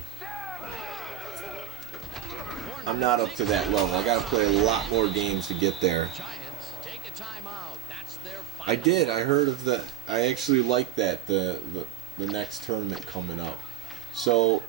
I'm not up to that level. I gotta play a lot more games to get there. I did. I heard of that. I actually like that, the next tournament coming up. So,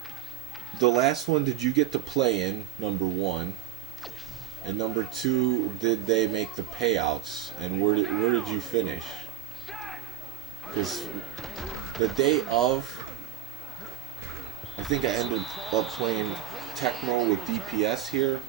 the last one, did you get to play in, number 1? And number 2, did they make the payouts? And where did you finish? Because the day of, I think I ended up playing Tecmo with DPS here.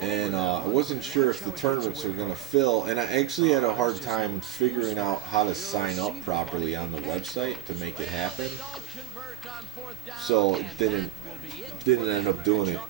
And I wasn't sure if the tournaments were going to fill. And I actually had a hard time figuring out how to sign up properly on the website to make it happen. So didn't end up doing it.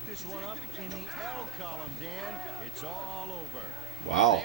Wow.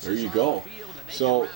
There you go. So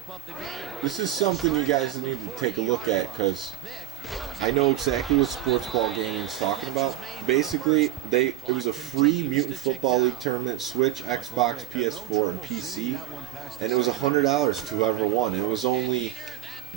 this is something you guys need to take a look at, because I know exactly what sports ball gaming's talking about. Basically, it was a free Mutant Football League tournament, Switch, Xbox, PS4, and PC, and it was $100 to whoever won. It was only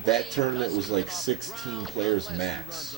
that tournament was like 16 players max,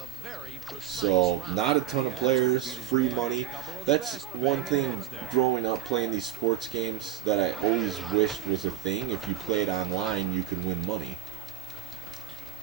so not a ton of players, free money. That's one thing growing up playing these sports games that I always wished was a thing. If you played online, you could win money.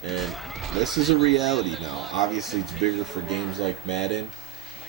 And this is a reality now. Obviously, it's bigger for games like Madden.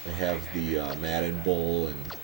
They have the Madden Bowl and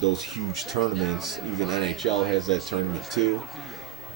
those huge tournaments. Even NHL has that tournament too.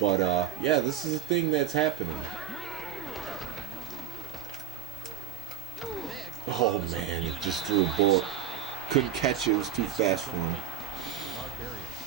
But yeah, this is a thing that's happening. Oh man, it just threw a bullet. Couldn't catch it. It was too fast for him.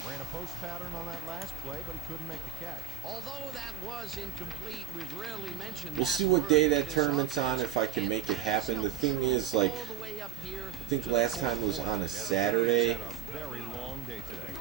Ran a post pattern on that last play, but he couldn't make the catch. Although that was incomplete, we've rarely mentioned. We'll see what day that tournament's on, if I can make it happen. The thing is, like, I think last time was on a Saturday. Very long day today.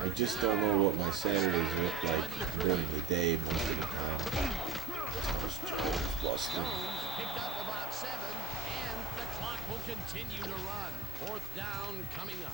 I just don't know what my Saturdays look like during the day most of the time. Thomas Jones busted. Picked up about 7, and the clock will continue to run. 4th down coming up.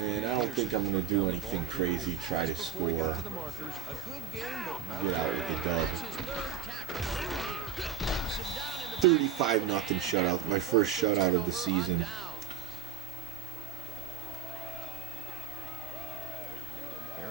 And I don't think I'm going to do anything crazy, try to score, get out with the dub. 35-0 shutout, my first shutout of the season.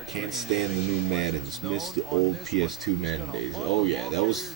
Can't stand the new Maddens, miss the old PS2 Madden days. Oh yeah, those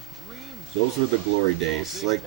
were the glory days. Like,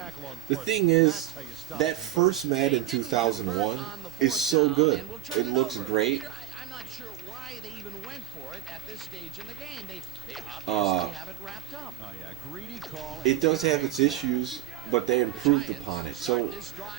the thing is, that first Madden 2001 is so good. It looks great. I'm not sure why they even went for it at this stage in the game. They obviously have it wrapped up. Oh yeah, greedy call. It does have its issues, but they improved upon it. So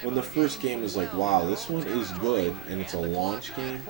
when the first game was like, wow, this one is good, and it's a launch game,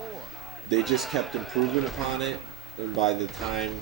they just kept improving upon it, and by the time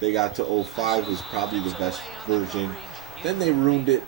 they got to 05, it was probably the best version. Then they ruined it.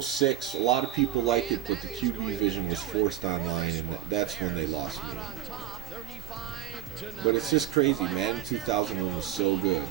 06, a lot of people liked it, but the QB vision was forced online, and that's when they lost me. But it's just crazy, man. 2001 was so good.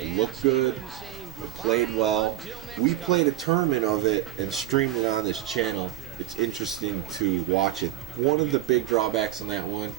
It looked good. It played well. We played a tournament of it and streamed it on this channel. It's interesting to watch it. One of the big drawbacks on that one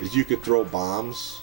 is you could throw bombs,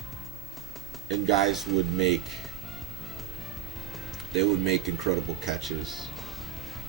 and guys would make incredible catches.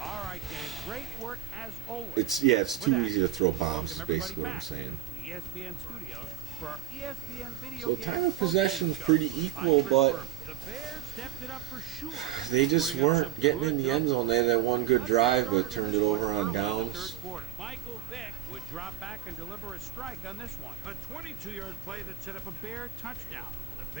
All right, gang. Great work as always. It's too easy to throw bombs, is basically what I'm saying. ESPN Studios for our ESPN video So game time of possession was pretty equal, but the Bears stepped it up for sure. they just weren't getting in the end zone. They had that one good drive, but turned it over on downs. Michael Vick would drop back and deliver a strike on this one. A 22-yard play that set up a Bear touchdown. The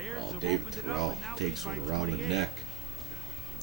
Bears Oh, have David opened it Terrell up and now takes lead one by around the 28. neck.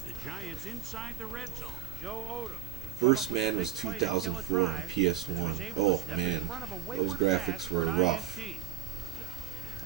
The Giants inside the red zone. Joe Odom. First man was 2004 on PS1. Oh man, those graphics were rough.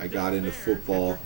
I got into football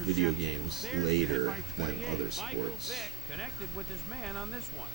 video games later than other sports. Connected with his man on this one.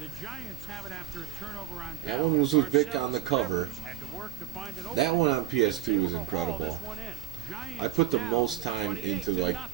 The Giants have it after a turnover on That one was with Vic on the cover. Had to work to find an That opening. one on PS2 was They were to haul incredible. this one in. Giants I put the down most time 28 into to like nothing.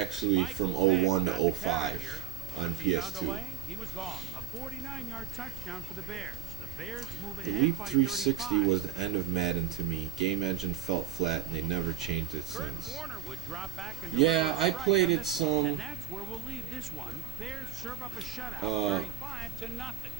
actually from 01 to 05 on PS2. He was gone. A 49-yard touchdown for the Bears. The Bears move The ahead Leap by 360 35. was the end of Madden to me. Game engine felt flat and they never changed it Kurt since. Warner would drop back and Yeah, deliver a I strike played on it this some. one. And that's where we'll leave this one. Bears serve up a shutout, 35 to nothing.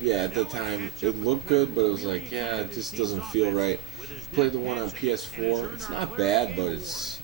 Yeah, at the time it looked good, but it was like, yeah, it just doesn't feel right. Played the one on PS4. It's not bad, but it's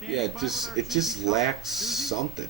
yeah, it just lacks something.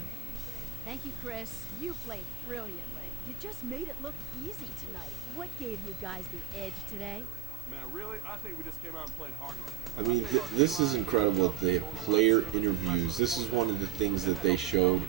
Thank you, Chris. You played brilliantly. You just made it look easy tonight. What gave you guys the edge today? Man, really? I think we just came out and played hard. I mean, this is incredible. They have player interviews. This is one of the things that they showed,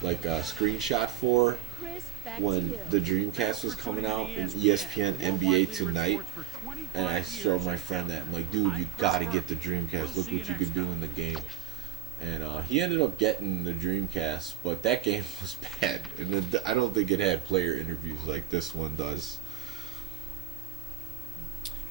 like a screenshot for Chris, back when to you. the Dreamcast was coming out in ESPN NBA Tonight. And I showed my friend that. I'm like, dude, you gotta get the Dreamcast. Look what you could do in the game. And he ended up getting the Dreamcast, but that game was bad. And I don't think it had player interviews like this one does.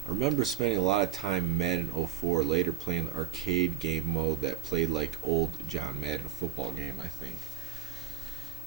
I remember spending a lot of time in Madden 04, later playing the arcade game mode that played like old John Madden football game, I think.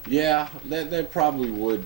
Yeah, that probably would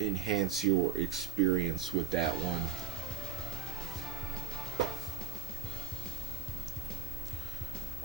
enhance your experience with that one.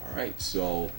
Alright, so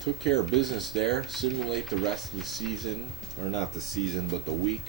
took care of business there. Simulate the rest of the season, or not the season, but the week.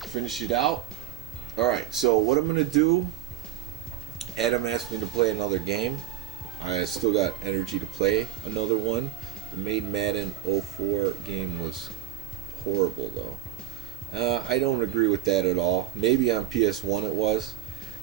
Finish it out. Alright, so what I'm going to do, Adam asked me to play another game. I still got energy to play another one. The Made Madden 04 game was horrible, though. I don't agree with that at all. Maybe on PS1 it was,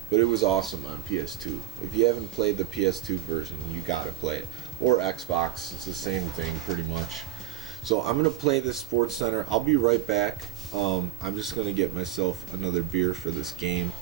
but it was awesome on PS2. If you haven't played the PS2 version, you gotta play it. Or Xbox, it's the same thing pretty much. So I'm gonna play this Sports Center. I'll be right back. I'm just gonna get myself another beer for this game,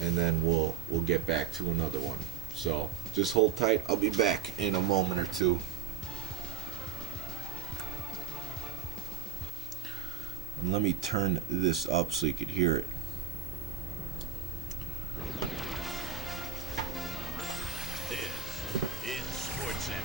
and then we'll get back to another one. So just hold tight. I'll be back in a moment or two. And let me turn this up so you could hear it. This is Sports Center.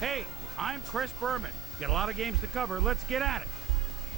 Hey, I'm Chris Berman. Got a lot of games to cover. Let's get at it.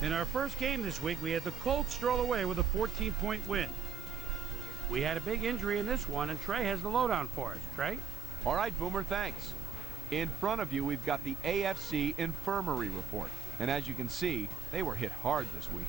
In our first game this week, we had the Colts stroll away with a 14-point win. We had a big injury in this one, and Trey has the lowdown for us. Trey? All right, Boomer, thanks. In front of you, we've got the AFC Infirmary Report. And as you can see, they were hit hard this week.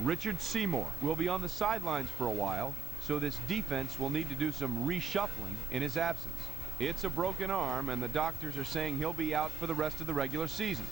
Richard Seymour will be on the sidelines for a while, so this defense will need to do some reshuffling in his absence. It's a broken arm, and the doctors are saying he'll be out for the rest of the regular season.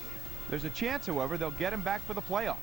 There's a chance, however, they'll get him back for the playoffs.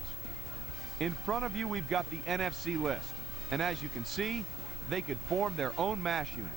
In front of you, we've got the NFC list. And as you can see, they could form their own MASH unit.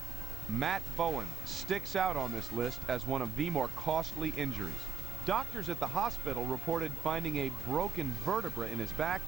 Matt Bowen sticks out on this list as one of the more costly injuries. Doctors at the hospital reported finding a broken vertebra in his back,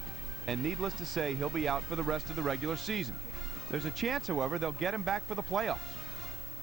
and needless to say, he'll be out for the rest of the regular season. There's a chance, however, they'll get him back for the playoffs.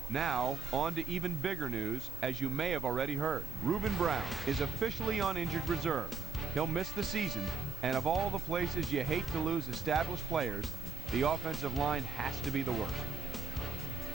Now, on to even bigger news, as you may have already heard. Reuben Brown is officially on injured reserve. He'll miss the season, and of all the places you hate to lose established players, the offensive line has to be the worst.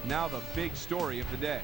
Now the big story of the day.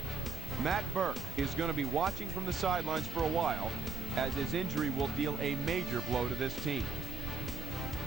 Matt Burke is going to be watching from the sidelines for a while, as his injury will deal a major blow to this team.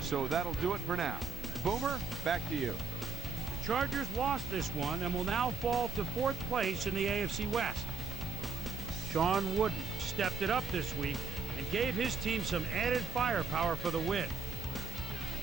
So that'll do it for now. Boomer, back to you. Chargers lost this one and will now fall to 4th place in the AFC West. Sean Wooden stepped it up this week and gave his team some added firepower for the win.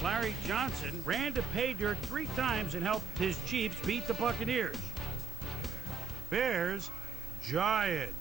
Larry Johnson ran to pay dirt 3 times and helped his Chiefs beat the Buccaneers. Bears, Giants.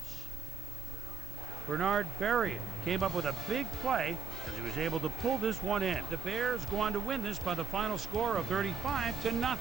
Bernard Berrien came up with a big play as he was able to pull this one in. The Bears go on to win this by the final score of 35-0.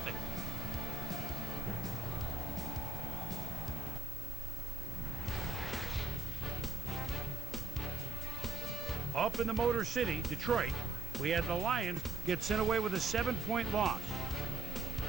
Up in the Motor City, Detroit, we had the Lions get sent away with a 7-point loss.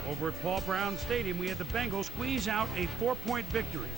Over at Paul Brown Stadium, we had the Bengals squeeze out a 4-point victory.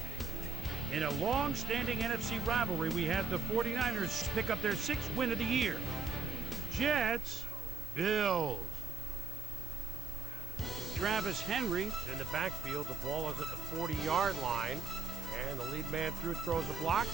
In a long-standing NFC rivalry, we had the 49ers pick up their 6th win of the year. Jets, Bills. Travis Henry In the backfield, the ball is at the 40-yard line, and the lead man throws a block,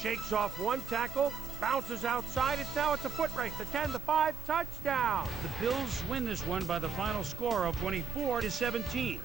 shakes off one tackle, bounces outside. It's a foot race. The 10, the 5, touchdown. The Bills win this one by the final score of 24-17.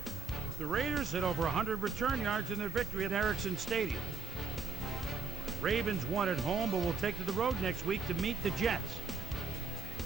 The Raiders had over 100 return yards in their victory at Ericsson Stadium. Ravens won at home, but will take to the road next week to meet the Jets.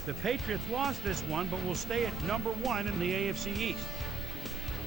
The Patriots lost this one, but will stay at number 1 in the AFC East.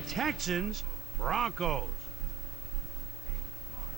Texans, Broncos.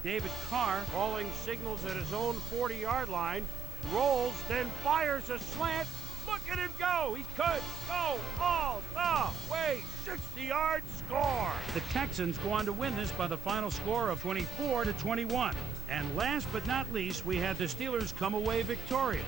David Carr Calling signals at his own 40-yard line, rolls, then fires a slant. Look at him go. He could go all the way. 60-yard score. The Texans go on to win this by the final score of 24-21. And last but not least, we had the Steelers come away victorious.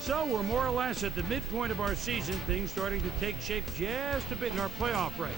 So we're more or less at the midpoint of our season, things starting to take shape just a bit in our playoff race.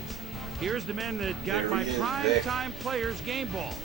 Here's the men that got my prime-time players game balls.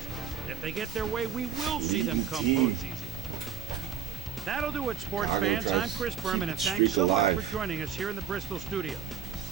If they get their way, we will see them come postseason. That'll do it, sports Chicago fans. tries I'm Chris to Berman, keep and the thanks streak so alive. much for joining us here in the Bristol studio.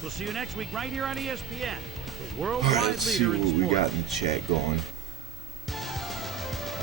We'll see you next week right here on ESPN, the All worldwide right, let's see leader what in we sports. got in the chat going.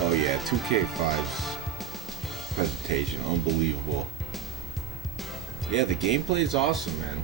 Oh yeah, 2K5's presentation, unbelievable. Yeah, the gameplay is awesome, man.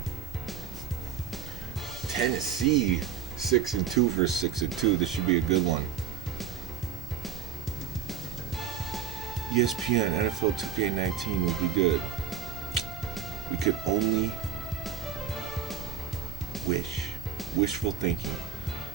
Tennessee 6-2 versus 6-2. This should be a good one. ESPN NFL 2K19 would be good. We could only wish. Wishful thinking.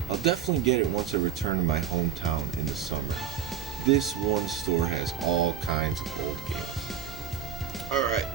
I'll definitely get it once I return to my hometown in the summer. This one store has all kinds of old games. Alright.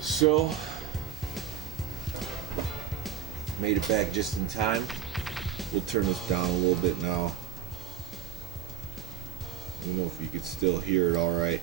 So, made it back just in time. We'll turn this down a little bit now. I don't know if you could still hear it all right.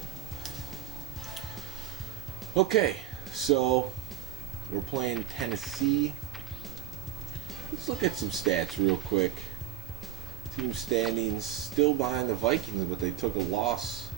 Okay, so we're playing Tennessee. Let's look at some stats real quick. Team standings still behind the Vikings, but they took a loss.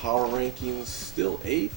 Power rankings still 8th.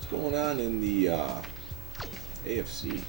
What's going on in the AFC?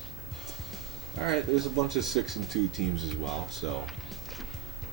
Alright, there's a bunch of 6-2 teams as well, so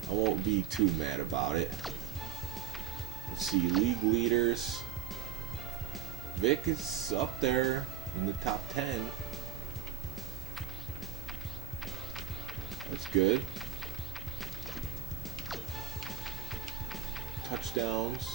I won't be too mad about it. Let's see, league leaders. Vic is up there in the top 10. That's good. Touchdowns.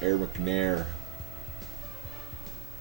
Air McNair.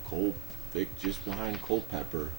Cole Vic just behind Culpepper.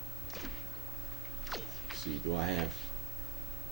Let's see, do I have...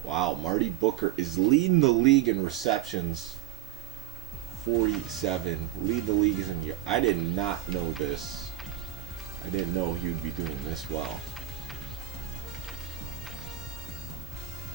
Wow, Marty Booker is leading the league in receptions. 47. Lead the league in year. I did not know this. I didn't know he would be doing this well.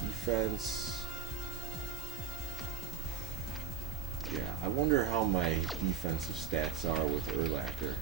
Defense. Yeah, I wonder how my defensive stats are with Urlacher.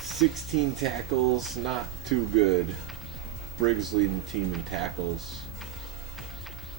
16 tackles, not too good. Briggs leading the team in tackles.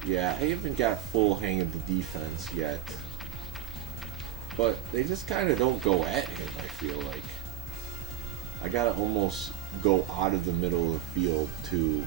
Yeah, I haven't got full hang of the defense yet. But they just kind of don't go at him, I feel like. I gotta almost go out of the middle of the field to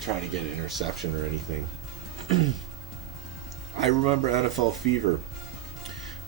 try to get an interception or anything. I remember NFL Fever.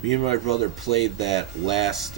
Me and my brother played that last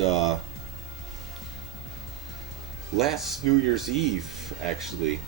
New Year's Eve, actually.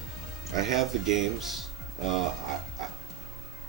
I have the games. I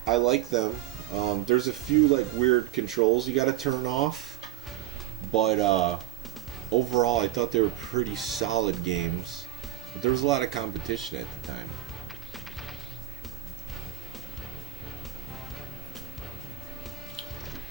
like them. There's a few like weird controls you gotta turn off, but overall I thought they were pretty solid games. But there was a lot of competition at the time.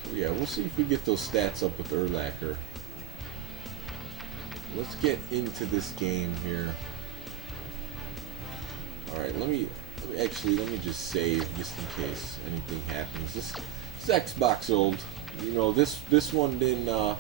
So yeah, we'll see if we get those stats up with Urlacher. Let's get into this game here. Alright, let me just save just in case anything happens. This Xbox old, you know, this one didn't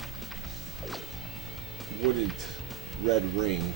wouldn't red ring.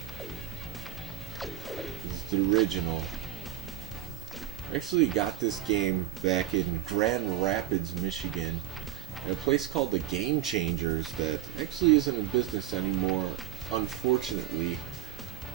This is the original. I actually got this game back in Grand Rapids, Michigan, at a place called the Game Changers that actually isn't in business anymore, unfortunately.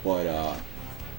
But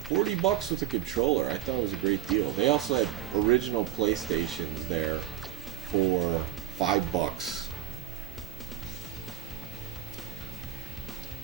$40 with a controller, I thought it was a great deal. They also had original PlayStations there for $5.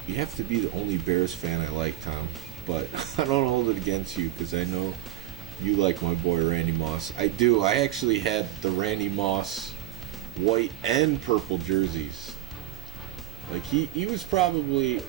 You have to be the only Bears fan I like, Tom. But I don't hold it against you because I know you like my boy Randy Moss. I do. I actually had the Randy Moss white and purple jerseys. Like he was probably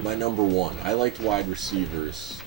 my number one. I liked wide receivers.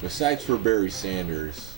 Besides for Barry Sanders.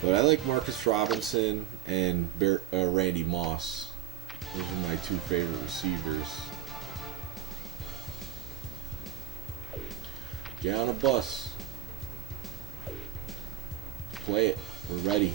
But I like Marcus Robinson and Randy Moss. Those are my two favorite receivers. Get on a bus. Play it. We're ready.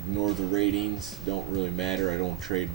Ignore the ratings. Don't really matter. I don't train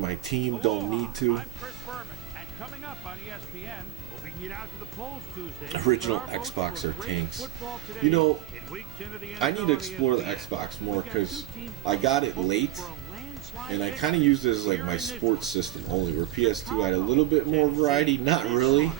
my team. Don't need to. I'm Chris Berman, and coming up on ESPN will be get out to the polls Tuesday. Original But our votes Xbox were are great tanks. football today. You know, In week 10 of the I need NFL to explore the ESPN. Xbox more We've got because two teams I got it hoping late, for a landslide and I victory kind of used it as like here my in this sports one. system only, where PS2 had a little bit more variety. Not really,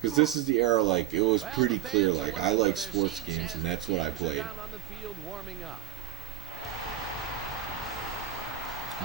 because this is the era, like, it was pretty clear, like, I like sports games, and that's what I played. Down on the field warming up.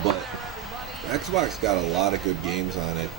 But Xbox got a lot of good games on it,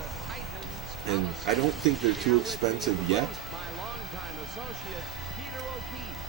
and I don't think they're too expensive yet. My longtime associate, Peter O'Keefe.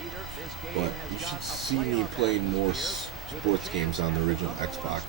Peter, this game But has you got should a see me playoff playing more sports games on the original Xbox.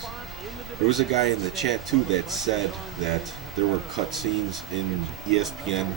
There was a guy in the chat too that said that there were cutscenes in ESPN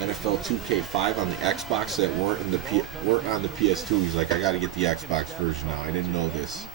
NFL 2K5 on the Xbox that weren't on the PS2. He's like, I got to get the Xbox version now. I didn't know this.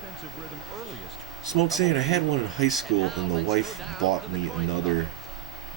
Smoke saying I had one in high school, and the wife bought me another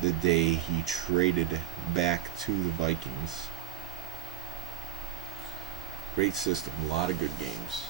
the day he traded back to the Vikings. Great system, a lot of good games.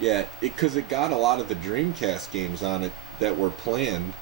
Yeah, because it got a lot of the Dreamcast games on it that were planned.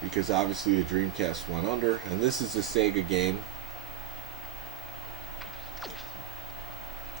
Because obviously the Dreamcast went under, and this is a Sega game.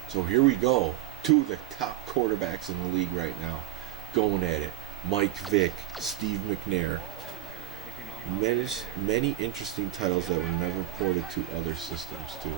So here we go. Two of the top quarterbacks in the league right now going at it. Mike Vick, Steve McNair. Many interesting titles that were never ported to other systems too.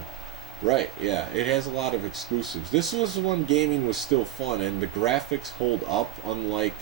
Right, yeah, it has a lot of exclusives. This was when gaming was still fun, and the graphics hold up, unlike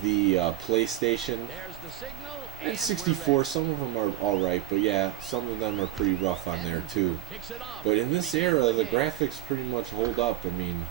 the PlayStation There's the signal, and 64. Some of them are alright, but yeah, some of them are pretty rough on there too. kicks it off. But in this era, the graphics pretty much hold up. I mean,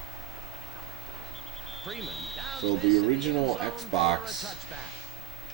Freeman down so this the in the original end zone for a Xbox,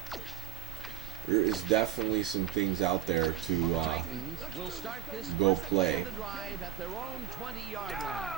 touchback. there is definitely some things out there to Titans will start this go first play. quarter drive at their own 20-yard line.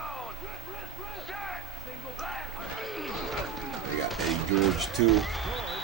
They got Eddie George too,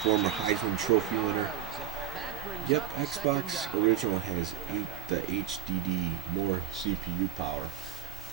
former Heisman Trophy winner. Yep, Xbox original has the HDD, more CPU power.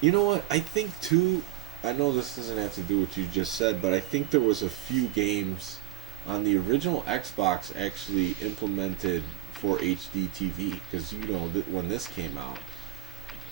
You know what? I think too, I know this doesn't have to do with what you just said, but I think there was a few games on the original Xbox actually implemented for HD TV, because you know that when this came out,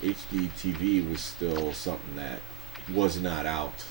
HD TV was still something that was not out.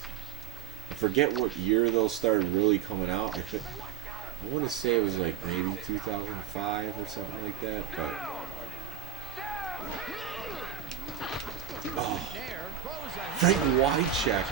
I forget what year those started really coming out. I want to say it was like maybe 2005 or something like that, but Frank Wycheck,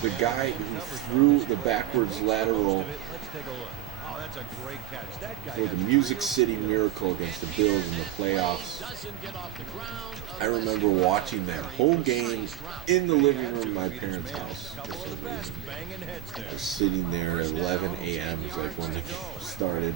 the guy who threw the backwards lateral Let's take a look. Oh, that's a great catch. That guy for the Music City Miracle against the Bills in the playoffs. Doesn't get off the ground. I remember watching that whole game in the living room of my parents' house. For some reason. banging heads there. I was sitting there at 11 a.m. It's like when the game started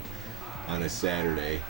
on a Saturday.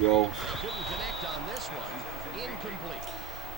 Well, Couldn't connect on this one. Incomplete.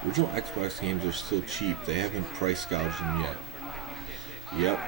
original Xbox games are still cheap. They haven't price gouged them yet. Yep.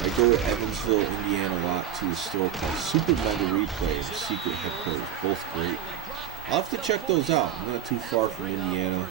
I go to Evansville, Indiana a lot to a store called Super Mega Replay and Secret Headquarters. Both great. I'll have to check those out. I'm not too far from Indiana.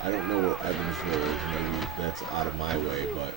I don't know where Evansville is. Maybe that's out of my way, but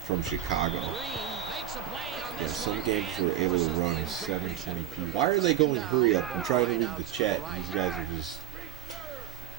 from Chicago. Yeah, some games were able to run 720p. Why are they going hurry up? I'm trying to read the chat. And these guys are just...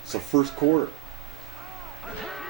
It's the first quarter.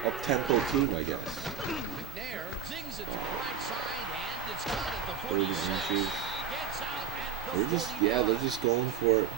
Up-tempo team, I guess. McNair zings it to the right side, and it's caught at the 30 46. inches. Gets out at the They're just, 41. yeah, they're just going for it.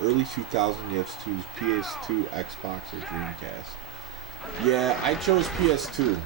Early 2000 PS2s, PS2, Xbox, or Dreamcast. Yeah, I chose PS2.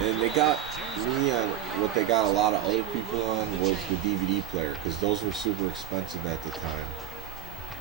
And they got me on, what they got a lot of other people on was the DVD player, because those were super expensive at the time.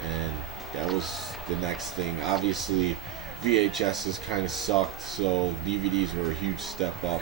And that was the next thing. Obviously, VHSs kind of sucked, so DVDs were a huge step up.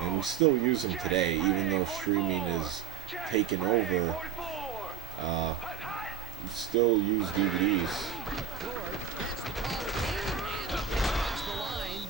And we still use them today, even though streaming is taken over. We still use DVDs. Across the line.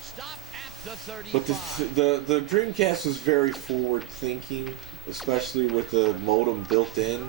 Stop at the But the Dreamcast was very forward thinking, especially with the modem built in.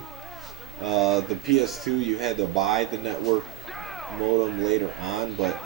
The PS2, you had to buy the network modem later on, but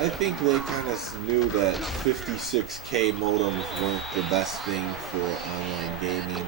I think they kind of knew that 56K modems weren't the best thing for online gaming,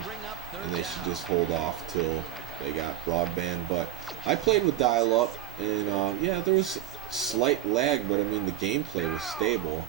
and they should just hold off till they got broadband. But I played with dial-up, and yeah, there was slight lag, but I mean the gameplay was stable,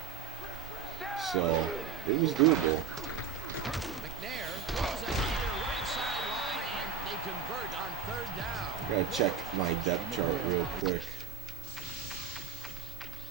so it was doable. Gotta check my depth chart real quick,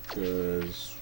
because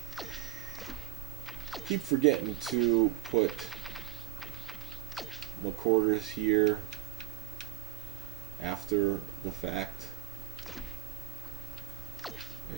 I keep forgetting to put McCorders here after the fact,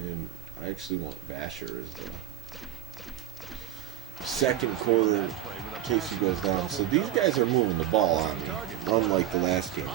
and I actually want Basher as the second quarter in case he goes down. So these guys are moving the ball on me, unlike the last game.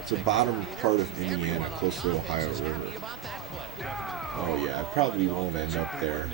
It's the bottom part of Indiana, close to the Ohio River. Oh yeah, I probably won't end up there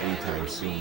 anytime soon.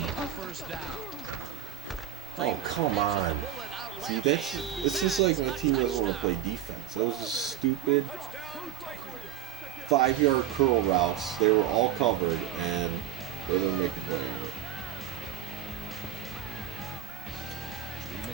Oh, come on. See, it's just like my team doesn't want to play defense. That was a stupid 5-yard curl routes. They were all covered, and they didn't make a play.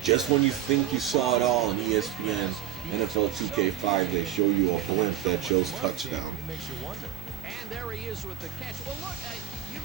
Just when you think you saw it all on ESPN, NFL 2K5, they show you a blimp that shows touchdown.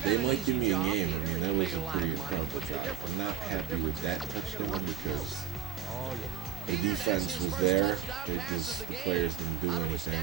They might give me a game. I mean, that was a pretty incredible drive. I'm not happy with that touchdown because the defense was there. The players didn't do anything.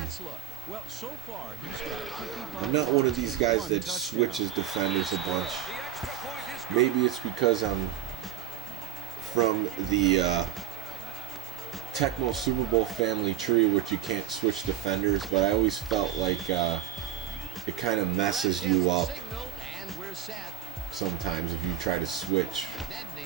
I'm not one of these guys that switches defenders a bunch. Maybe it's because I'm from the Tecmo Super Bowl family tree, which you can't switch defenders, but I always felt like it kind of messes you up sometimes if you try to switch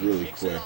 really quick.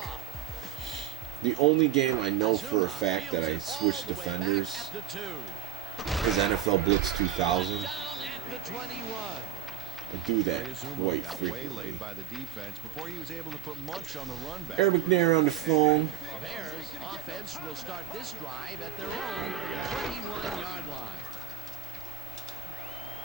The only game I know for a fact that I switched defenders is NFL Blitz 2000. I do that quite frequently. Eric McNair on the phone. Bears offense will start this drive at their own 21-yard line.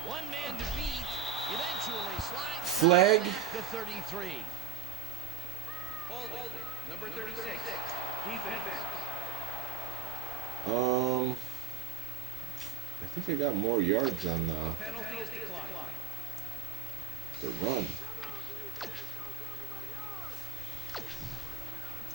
One man to beat. Eventually slides Flag. to 33. Holding. Number 36. Defense. I think I got more yards on Penalty is declined. the run.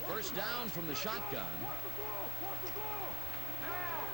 First down from the shotgun.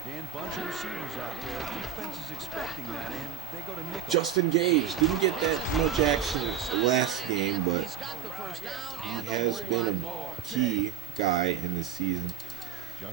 Dan, bunch of receivers out there. Defense is expecting that, and they go to nickel. Justin Gage didn't get that much action last game, but He's got the first down he and has the been ball. a key guy in this season.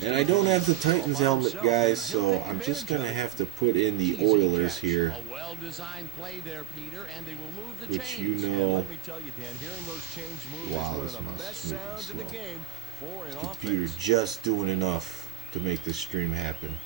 And I don't have the Titans helmet, guys, so I'm just going to have to put in the Oilers here, A well-designed play there, Peter, and they will move the which you chains. know, Let me tell you, Dan, hearing those chains move wow, is one this of the must best move sounds in the slow. game for an Computer's offense. just doing enough to make this stream happen.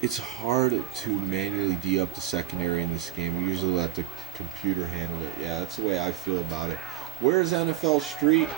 It's hard to manually D-up the secondary in this game. We usually let the computer handle it. Yeah, that's the way I feel about it. Where's NFL Street?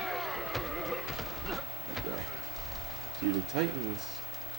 Okay. See, the Titans,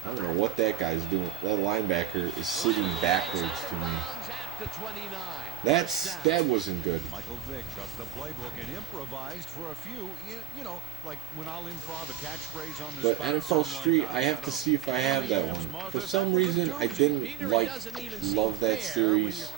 I don't know what that guy's doing. That linebacker is sitting backwards to me. That wasn't good. Michael Vick trusted the playbook and improvised for a few. You know, like when I'll improv a catchphrase on the But spot. NFL something Street, like, I have to see if I have that one. For some reason, I didn't love that series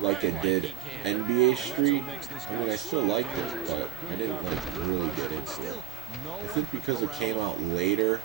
like I did NBA Street. I mean, I still liked it, but I didn't really get into it. I think because it came out later,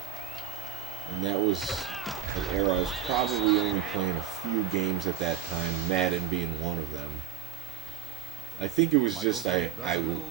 and that was an era I was probably only playing a few games at that time, Madden being one of them. I think it was just I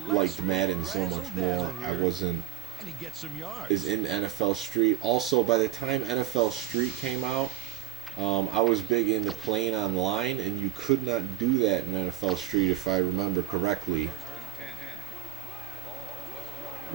liked Madden so much more. I wasn't and he gets some yards. as in NFL Street. Also, by the time NFL Street came out, I was big into playing online, and you could not do that in NFL Street if I remember correctly.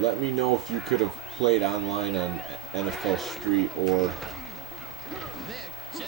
Let me know if you could have played online on NFL Street or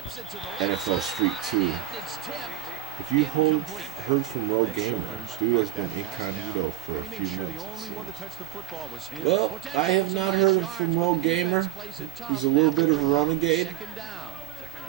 Whips it to the left NFL Street 2. and it's tipped. If you heard from Roe Gamer, dude has been incognito for a He few made sure the months. only one to touch the football was him. Well, I have not heard from Roe Gamer. He's a little bit of a renegade Second down.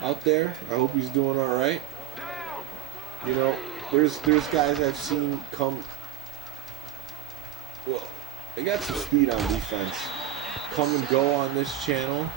out there. I hope he's doing all right. You know, there's guys I've seen come. Well, they got some speed on defense. Come and go on this channel.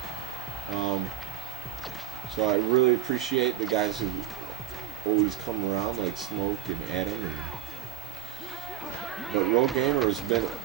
So I really appreciate the guys who always come around, like Smoke and Adam. But Roe Gamer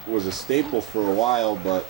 was a staple for a while, but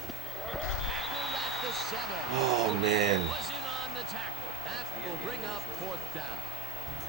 oh man. Was in on the tackle. That will bring up fourth down.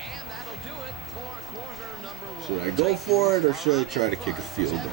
And that'll do it for quarter number one. Should I go for it or should I try to kick a field goal? 7-0.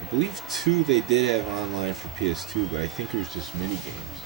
I believe 2 they did have online for PS2, but I think it was just mini games.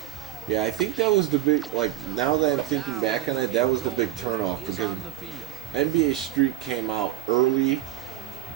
Yeah, I think that was the big, like, now that I'm thinking back on it, that was the big turnoff because NBA Street came out early,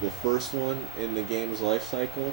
the first one in the game's life cycle.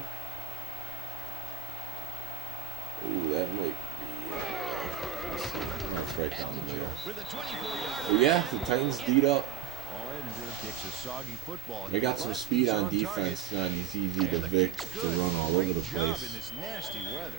Ooh, that might be, that's right down the middle. With a 24-yard But yeah, the Titans beat up. All Edinburgh kicks a soggy football. They got some speed on defense, not as easy to Vic to run all over the Great job place. in this nasty weather.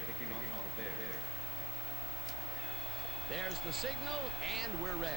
There's the signal, and we're ready.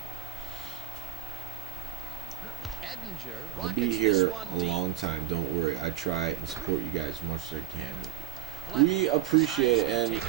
Edinger I'll be rockets here this one a deep. long time, don't worry. I try and support you guys as much as I can. We appreciate it, and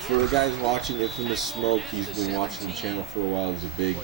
for the guys watching Infamous Smoke, he's been watching the channel for a while. He's a big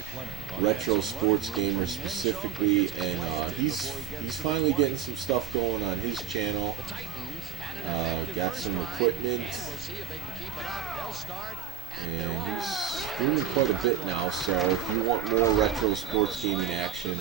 retro sports gamer specifically, and he's finally getting some stuff going on his channel. Got some equipment, We'll see if they can keep it up. They'll start at their and own he's doing quite a bit now. So if you want more retro sports gaming action,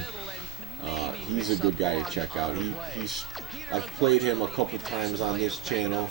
he's a good guy to check out. I've played him a couple times on this channel.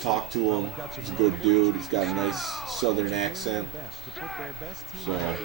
Talked to him. He's a good dude. He's got a nice southern accent. So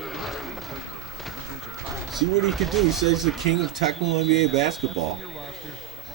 see what he can do. He says he's the king of techno NBA basketball.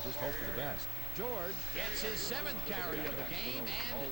Just hope for the best. George gets his 7th carry of the game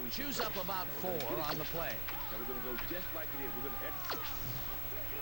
and chews up about 4 on the play.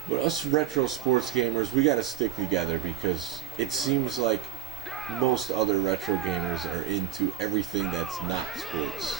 But us retro sports gamers, we gotta stick together because it seems like most other retro gamers are into everything that's not sports.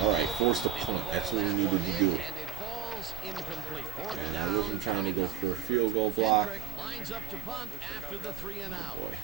Alright, forced a punt. That's what we needed to do. And it falls incomplete. Fourth And I down. wasn't trying to go for a field goal block. Hendrick lines up to punt after the 3 and out. Boy,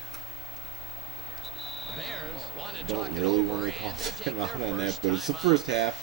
Bears want to don't talk it really over, want to and call they take time out their on that, first but it's the time first out. half.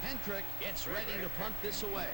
Hendrick gets ready to punt this away.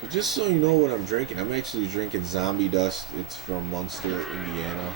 So just so you know what I'm drinking, I'm actually drinking Zombie Dust. It's from Munster, Indiana.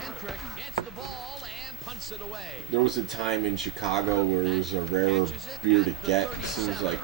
Hendrick gets the ball and punts it away. There was a time in Chicago where it was a rarer beer to get. It seems like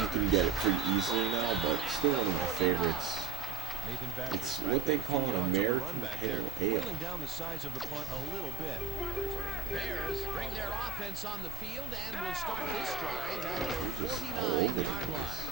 you can get it pretty easily now, but it's still one of my favorites. Nathan Baxter It's what they call an American Pale Ale. whittling down the size of the punt a little bit. Bears bring their offense on the field and will start this drive at the Just all over the 49-yard line. place.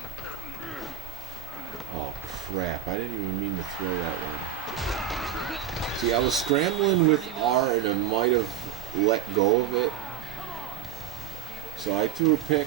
Oh crap, I didn't even mean to throw that one. See, I was scrambling with R and I might have let go of it. So I threw a pick.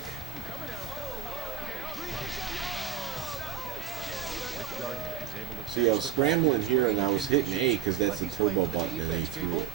See, I was scrambling here and I was hitting A because that's the turbo button and then he threw it.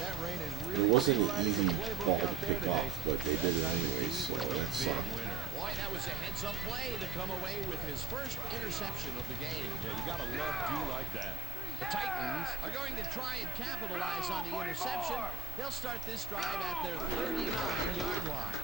That rain is It really wasn't an easy ball to pick off, but they did it anyways, so that sucked. Boy, that was a heads-up play to come away with his first interception of the game. Yeah, you gotta love D like that. The Titans are going to try and capitalize on the interception. They'll start this drive at their 39-yard line.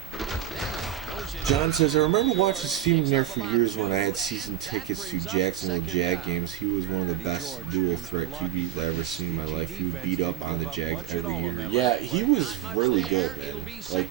John says, I remember watching Steve there for years when I had season tickets to Jacksonville Jag games. He was one of the best dual threat QBs I ever seen in my life. He would beat up on the Jags every year. Yeah, he was really good, man. Like,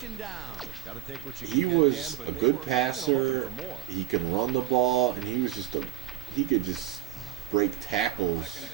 Gotta take what you he can get, was Dan, a but good they're passer. hoping for more. He could run the ball, and he was just he could just break tackles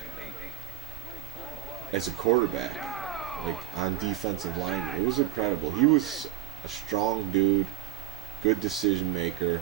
as a quarterback, like on defensive linemen. It was incredible. He was a strong dude, good decision maker.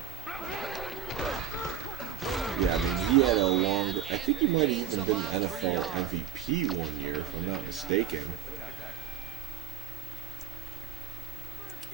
Yeah, I mean, he had a longer. I think he might have even been NFL MVP one year, if I'm not mistaken.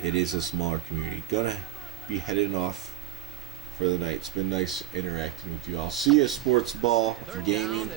it is a smaller community. Gonna be heading off for the night. It's been nice interacting with you all. See you, Sports Ball Gaming.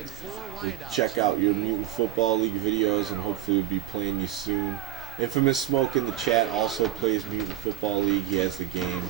We'll check out your Mutant Football League videos, and hopefully we'll be playing you soon. Infamous Smoke in the chat also plays Mutant Football League. He has the game.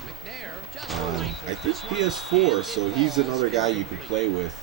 I think PS4, so he's another guy you can play with.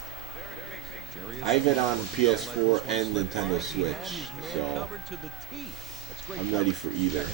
I have it on PS4 and Nintendo Switch, so I'm ready for either.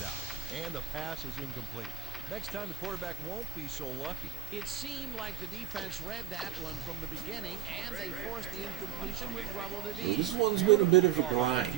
And the pass is incomplete. Next time the quarterback won't be so lucky. It seemed like the defense read that one from the beginning, and they forced the incompletion with relative Well, ease. this one's been a bit of a grind.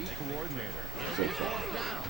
So far. Fourth down.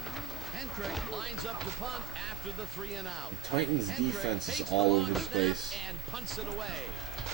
Hendrick lines up to punt after the 3 and out. Titans' Hendrick defense takes is all long over the snap place, and punts it away.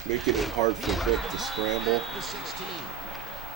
making it hard for Vic to scramble. The 16.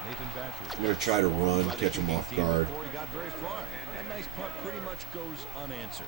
Nathan Batcher. I'm going to try to run, catch him off guard. Before he got very far. That nice punt pretty much goes unanswered.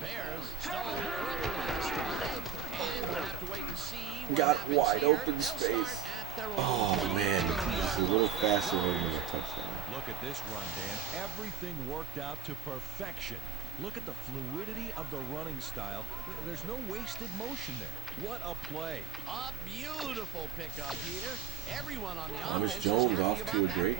Bears stalled early last drive, and we'll have to wait and see what Got happens wide here. open They'll space. start at their own Oh 20. man, he's a little faster than a touchdown. Look at this run, Dan. Everything worked out to perfection. Look at the fluidity of the running style. There's no wasted motion there. What a play. A beautiful pickup here. Everyone on the Thomas offense Jones is happy off to a about that great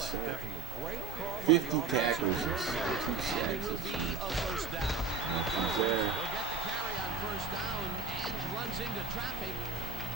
play. start. Definitely a great call. 50 tackles and 2 And sacks. it will be a first down. Nothing's there. Will get the carry on first down and runs into traffic.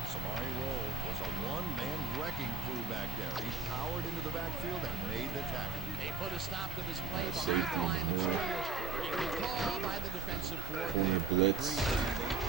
Samari Roll was a one-man wrecking crew back there. He powered into the backfield and made the tackle. They put a stop to this play Safety behind the line in of the middle. scrimmage. A good call by the defensive Corner coordinator. blitz.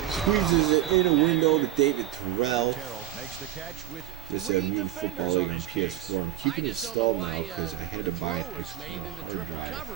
Squeezes it in a window to David Terrell. Terrell makes the catch with This three Mutant Football defenders League on on his case. PS4. I'm keeping it stalled now because I had to buy an external hard drive.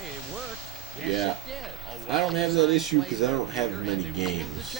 Hey, it worked. Yeah. Yes, it did. I don't have that issue because I don't have many games,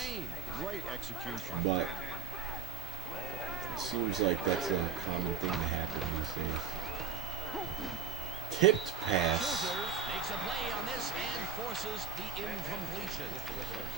Great execution. but it seems like that's a common thing to happen these days. Tipped pass. Makes a play on this and forces the incompletion.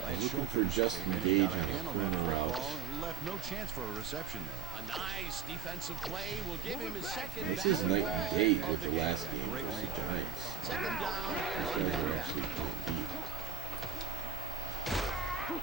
I'm looking for Justin Gage on a corner route. Left no chance for a reception there. A nice defensive play will give him his second This down. is night and day with the last game versus the Giants. Second down. These guys are actually getting beat.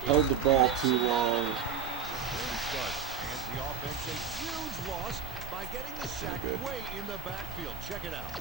Held the ball too long. Early start. And the offense a huge loss by getting the sack Good. way in the backfield. Check it out.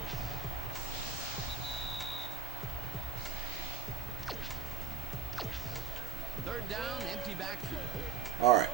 Third down, empty backfield. All right.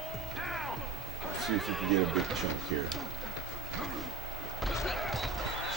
Let's see if we can get a big chunk here.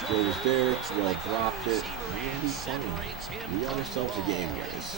Throw was there. Terrell dropped it. Really funny. We got ourselves a game, guys.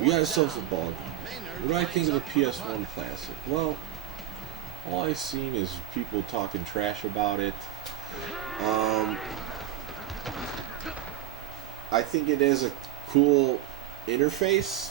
We got ourselves a ball game. What do I think of the PS1 Classic? Well, all I've seen is people talking trash about it. I think it is a cool interface.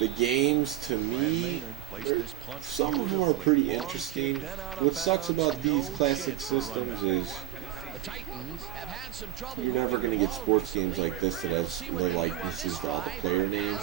The games, to me, some of them are pretty interesting. What sucks about these classic systems is you're never going to get sports games like this that has the likenesses to all the player names.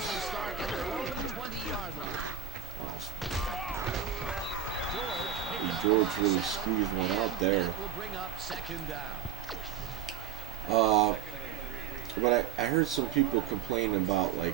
George really squeezed one out there. But I heard some people complain about, like,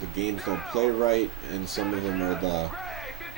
the games don't play right, and some of them are the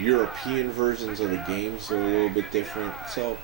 European versions of the games, so a little bit different. So,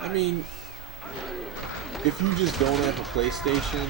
I mean, if you just don't have a PlayStation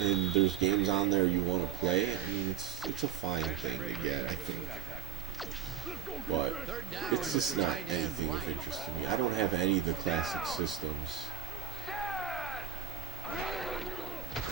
and there's games on there you want to play, I mean, it's a fine thing to get, I think. But it's just not anything of interest to me. I don't have any of the classic systems.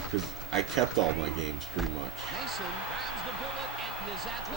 Because I kept all my games pretty much.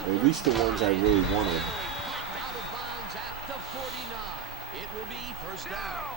Or at least the ones I really wanted. Out of bounds at the 49. It will be first down.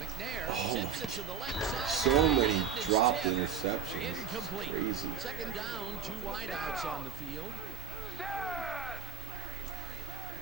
McNair tips it to the left side. So many dropped interceptions. It's Incomplete. crazy. Second down, 2 wideouts on the field.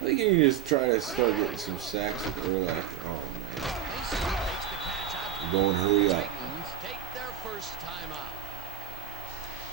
I think you can just try to start getting some sacks with Urlacher. Oh man. Mason takes the catch out. I'm going, hurry up. Titans take their first timeout.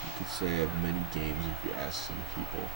You could say I have many games if you ask some people.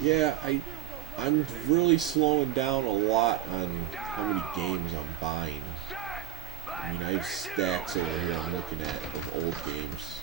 Yeah, I'm really slowing down a lot on how many games I'm buying. I mean, I have stacks over here I'm looking at of old games.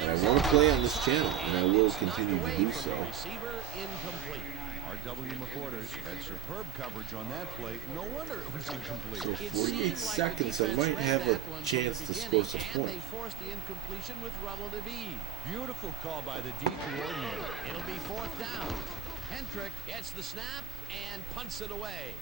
And I want to play on this channel, and I will continue to do so. R.W. McQuarters had superb coverage on that play. No wonder it was incomplete. So 48 seconds, I might have a chance to score some points. They forced the incompletion with relative ease. Beautiful call by the D coordinator. It'll be fourth down. Hendrick gets the snap and punts it away.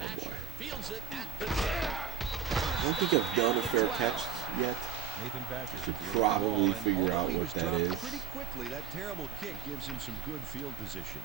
Asher fields it at the 10. I don't think I've done a fair catch yet. Nathan Batcher Should probably figure out what that is. Pretty quickly, that terrible kick gives him some good field position.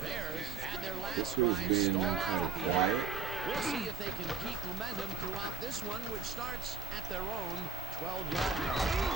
Bears had their last This one's drive been stalled kind out of at the quiet. end. We'll see if they can keep momentum throughout this one, which starts at their own 12-yard line.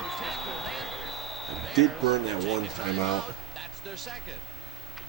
I did burn that one timeout, That's their second.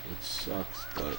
which sucks, but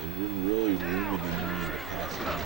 they wouldn't really limiting me to pass it on.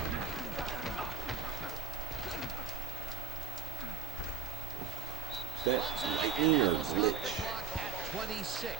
Is that lightning or glitch? At 26.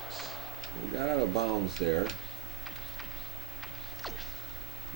We got out of bounds there.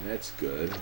That's good.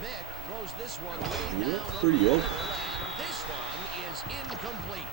Vick throws this one way You down look pretty over open. the middle, and this one is incomplete.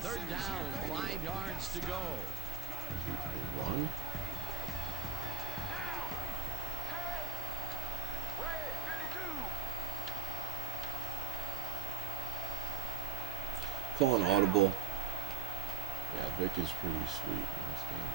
Third down, 5 yards to go. One. Calling audible. Yeah, Vic is pretty sweet in this game.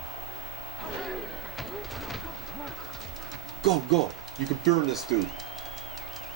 Go, go! You can burn this dude.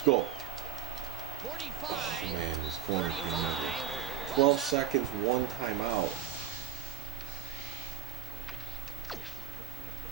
Go. 45. Oh man, this corner came over. 12 seconds, one timeout.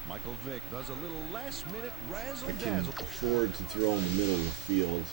Michael Vick does a little last-minute I can razzle-dazzle. afford to throw in the middle of the field.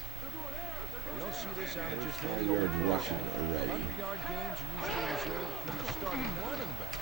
You don't see this out of just 5 any yards old rushing already. 100-yard games are usually reserved for your starting running back.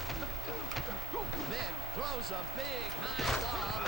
Vick throws a big high lob.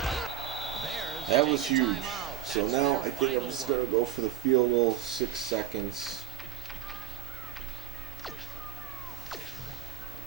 Bears That take was a huge. timeout. So That's now their I think I'm final just one. going to go for the field goal. 6 seconds.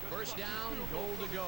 First down, goal to go.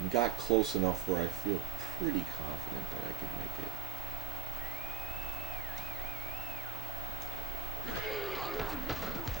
And got close enough where I feel pretty confident that I can make it.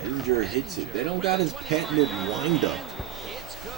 Edinger hits it. They don't got his patented windup. It's good.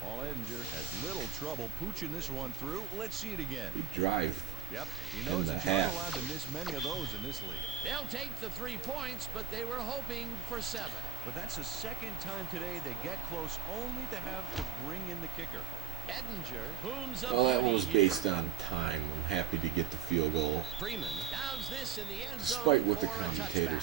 Paul Edinger has little trouble pooching this one through. Let's see it again. Big drive. Yep, he In knows the that you're not half. allowed to miss many of those in this league. They'll take the 3 points, but they were hoping for 7. But that's the second time today they get close only to have to bring in the kicker. Edinger booms up. Well, that one the was knee. based on time. I'm happy to get the field goal, Freeman downs this in the end zone despite what the for a commentators touchback.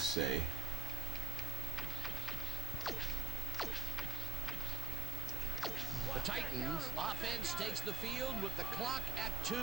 say. The Titans offense takes the field with the clock at 2.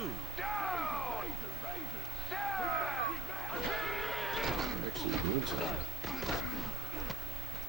Actually doing something.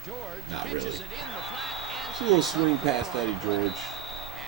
George Not pitches really. it in the flat and It's a little swing past Eddie George.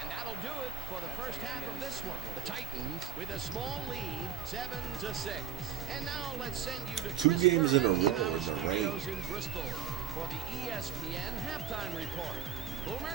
And that'll do it for the first half of this one. The Titans with a small lead, 7-6. And now let's send you to 2 Chris games in a Berman row our in the rain. studios in Bristol for the ESPN halftime report. Boomer.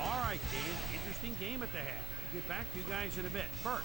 All right, Dan, interesting game at the half. We'll get back to you guys in a bit. First,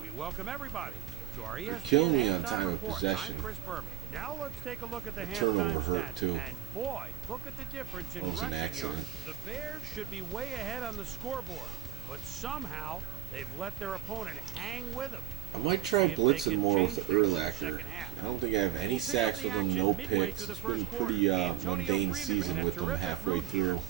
we welcome everybody to our ESPN killing me on halftime time of report. possession. I'm Chris Berman. Now let's take a look at the The halftime turnover hurt, stats. too. And boy, look at the difference in That was an rushing accident. yards. The Bears should be way ahead on the scoreboard, but somehow they've let their opponent hang with them. I might try See if they blitzing can more with change the things in the Urlacher. second half. I don't think I have any sacks with him, no picks. It's been a pretty mundane season with them halfway through.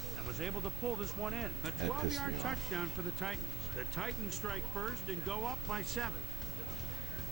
And was able to pull this one in. A That pissed 12-yard me off. touchdown for the Titans. The Titans strike first and go up by 7.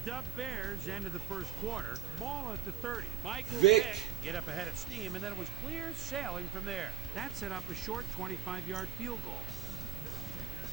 The Bears ended the first quarter, ball at the 30. Michael Vick. get up ahead of steam, and then it was clear sailing from there. That set up a short 25-yard field goal.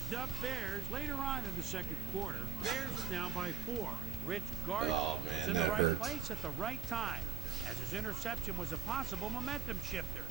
The Bears later on in the second quarter, Bears down by 4. Rich Gardner Oh, was man, in the that right hurts. place at the right time, as his interception was a possible momentum shifter.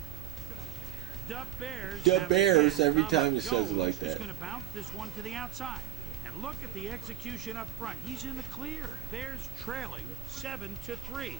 The Bears. The have Bears, again. every Thomas time he says it Jones like is that. going to bounce this one to the outside. And look at the execution up front. He's in the clear. Bears trailing 7-3.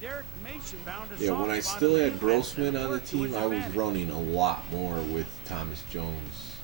Derek Mason found a Yeah, soft when I spot still in had defense Grossman and on the worked to team, his I was advantage. running a lot more with Thomas Jones.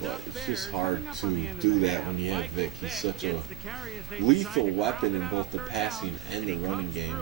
But it's just hard to do that when you have Vick. He's such a lethal weapon in both the passing and the running game.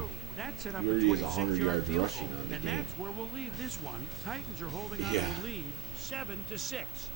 He already has 100 yards rushing on the And game. that's where we'll leave this one. Titans are holding on Yeah. to the lead 7-6.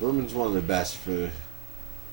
Verman's one of the best for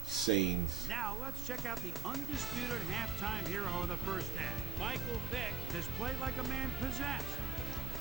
sayings. Now let's check out the undisputed halftime hero of the first half. Michael Vick has played like a man possessed.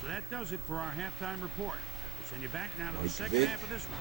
So that does it for our halftime report. We'll send you back now to the Mike second Vick. half of this one.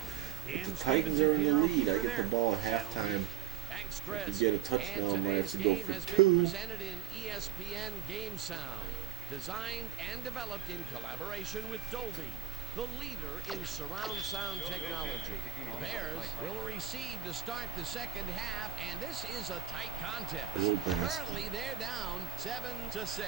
If Dan the Titans Stevens are and in the Peter lead, I O'Keefe get the are ball at halftime. Thanks, If Chris. you get a touchdown, And might have to today's go game for has been 2. presented in ESPN Game Sound, designed and developed in collaboration with Dolby, the leader in surround sound technology. Bears will receive to start the second half, and this is a tight contest. Real fast. Currently, they're down 7-6.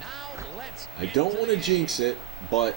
Now let's. I get don't to want the to jinx it, but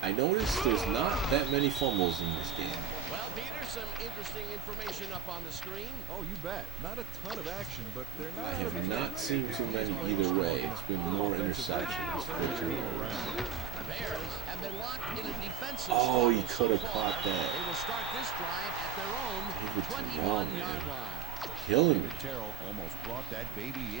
I noticed there's not that many fumbles in this game. Well, Peter, some interesting information up on the screen. Oh, you bet. Not a ton of action, but they're not. I have not seen too many either way. It's been more interceptions for sure. The Bears have been locked in a defensive Oh, he struggle could have so far. caught that. They will start this drive at their own David Terrell, 21-yard man. line. Killing me. Terrell almost brought that baby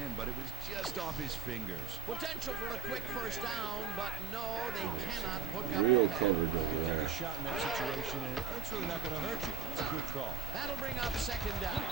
in, but it was just off his fingers. Potential for a quick first down, but no, they cannot hook up. Real with that. coverage over Take there. a shot in that situation, and it's really not going to hurt you. It's a good call. That'll bring up second down.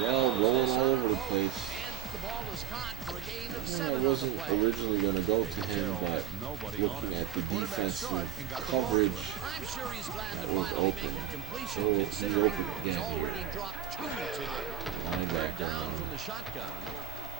Then Well, rolling all over the place. and the ball is caught for a gain of Yeah, 7 I on the wasn't play. originally going to go to him, but looking at the defensive coverage, I'm sure he's glad to that was finally open. make a completion, So he's considering open he's again here. already dropped 2 today. Linebacker Down on from the shotgun.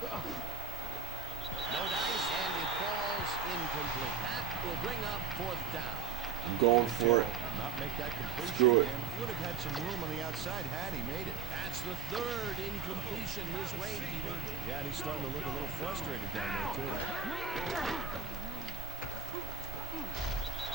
No dice, and it falls incomplete. That will bring up 4th down. I'm going for it. Not make that completion. Screw it. And would have had some room on the outside had he made it. That's the 3rd incompletion his way, Peter. Yeah, and he's starting to look a little frustrated down there, too.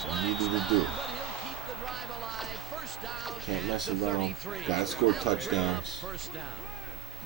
I needed to do. But he'll keep the drive alive. First down. Can't at mess the around. 33. Gotta score That'll bring up touchdowns. First down.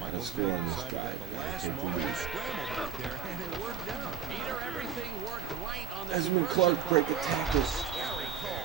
Gotta score on this Decided guy. at the Gotta last take the moment he lead. scrambled back there, and it worked out. Peter, everything worked right on the Desmond conversion Clark break a play. tackle. Scary call.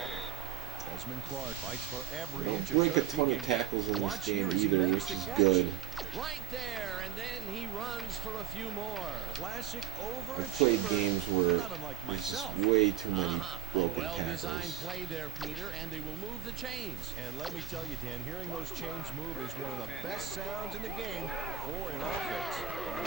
Desmond Clark fights for every Don't inch of break a turf he ton can of get. tackles in this Watch game here as he either, makes which the is catch. good. Right there, and then he runs for a few more. Classic I've played overachiever. games where Not unlike there's just myself. way too many A broken well-designed tackles. play there, Peter, and they will move the chains. And let me tell you, Dan, hearing those chains move is one of the best sounds in the game for an offense.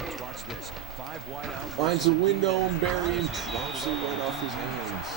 Let's watch this. 5 wide out. Finds a window and Barry and drops it right off his hands.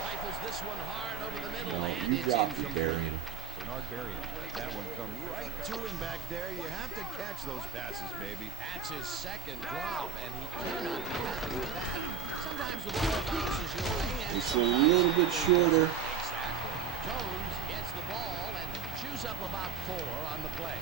Rifles this one hard over the middle, No, and you it's dropped it, incomplete. Barry. Bernard Berrien let that one come right to him back there. You have to catch those passes, baby. That's his second drop, and he cannot be happy with that. Sometimes the ball bounces your way, and It's a little bit shorter. exactly. Jones gets the ball and chews up about 4 on the play.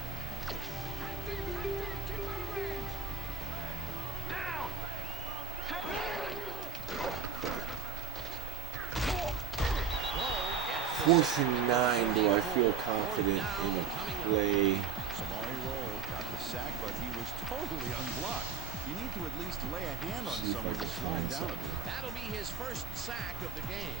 Fourth and 9. Do I feel confident in a play? Samari Roll got the sack, but he was totally unblocked. You need to at least lay a hand on See if I someone can to slow him find down a something. bit. That'll be his first sack of the game.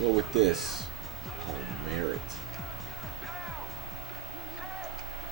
Go with this. Oh, Merritt.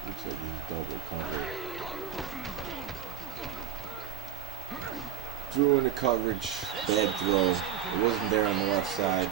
Looks like he's double covered. Threw in the coverage. Bad throw. It wasn't there on the left side.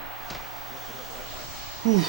Whew.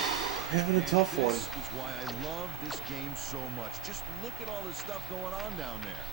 Having a tough one. This is why I love this game so much. Just look at all the stuff going on down there.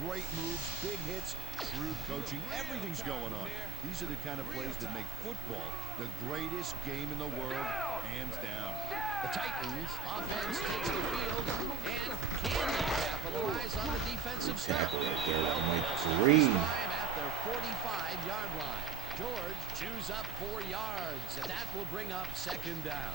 Great moves, big hits, shrewd coaching, everything's going on. These are the kind of plays that make football the greatest game in the world, hands down. The Titans offense takes the field, and can they capitalize on the defensive stop? Tackle right there by Mike This Green. time at their 45-yard line. George chews up 4 yards, and that will bring up second down.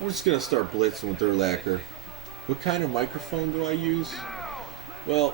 I'm just gonna start blitzing with their lacquer. What kind of microphone do I use? Well,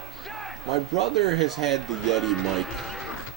my brother has had the Yeti mic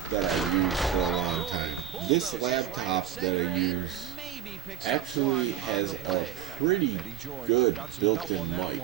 that I use for a long time. This laptop that I use actually has a pretty good built-in mic,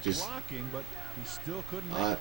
just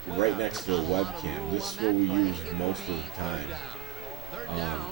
right next to the webcam. This is what we use most of the time.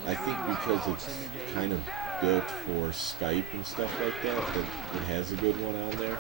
I think because it's kind of built for Skype and stuff like that it has a good one on there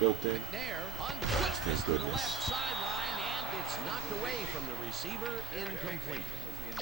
built in. Thank goodness. It's knocked away from the receiver, incomplete.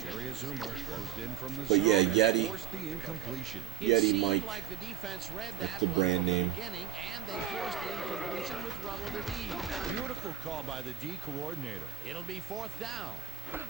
Jerry Azuma closed in from the But yeah, zone and Yeti. forced the incompletion. Yeti mic. Like the defense read That's that the one brand from the name. beginning, and they forced the incompletion with relative ease. Beautiful call by the D coordinator. It'll be fourth down.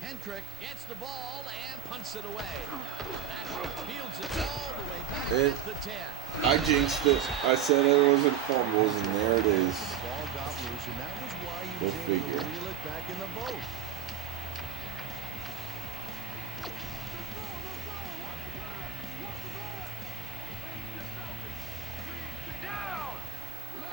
Hendrick gets the ball and punts it away. That fields it all the way back at the 10. I jinxed it. I said it wasn't fumbles, and there it is. The ball got loose, and that was why you Go did figure. reel it back in the boat.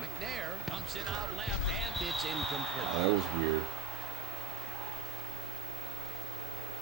McNair dumps it out left, and it's incomplete. That was weird.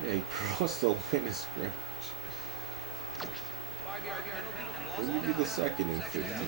Yeah, he crossed the line of scrimmage. 5-yard penalty and loss What of would be the down. second and 15? Yeah,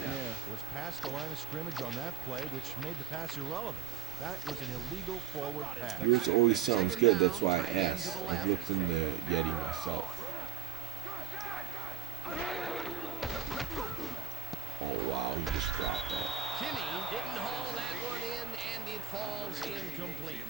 was past the line of scrimmage on that play, which made the pass irrelevant. That was an illegal forward pass. Yours always sounds good, that's why I asked. I've looked in the Yeti myself. Oh wow, he just dropped that. Kinney didn't haul that one in, and it falls incomplete.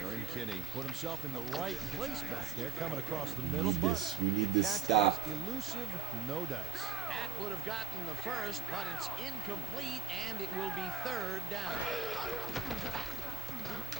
Aaron Kinney put himself in the right place back there, coming across the We middle. need But this. We need this that stop. was elusive, no dice. That would have gotten the first, but it's incomplete, and it will be third down.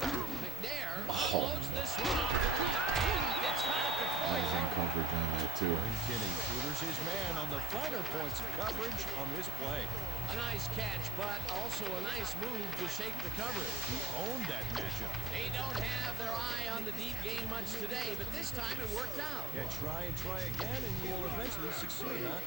McNair loads this one off to the left, and it's not at the I was in coverage on that too. Aaron Kinney tutors his man on the finer points of coverage on this play. A nice catch, but also a nice move to shake the coverage. He owned that matchup. They don't have their eye on the deep game much today, but this time it worked out. Yeah, try and try again, and you'll eventually succeed, huh?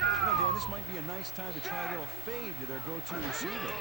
Well, Dan, this might be a nice time to try a little fade to their go-to receiver.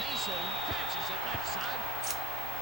Mason catches it left side.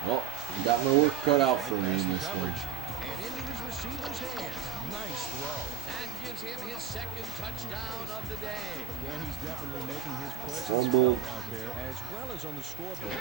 Well, you got my work cut out for me in this one. And into his receiver's hands. Nice throw. That gives him his second touchdown of the day. Yeah, he's definitely making his presence Fumble. felt out there, as well as on the scoreboard.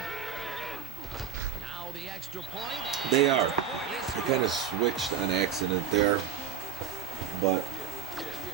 Now the extra point. And They are. Yes, I kind of switched on accident there, but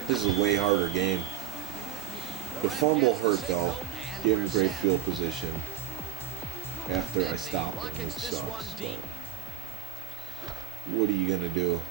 this is a way harder game. The fumble hurt though. Gave him great field position after I stopped him, which sucks. But what are you gonna do?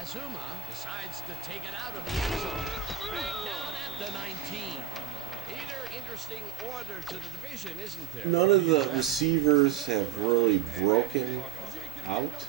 Azuma decides to take it out of the end zone. Right down at the 19. Either interesting order to the division, isn't there? None of the receivers have really broken out.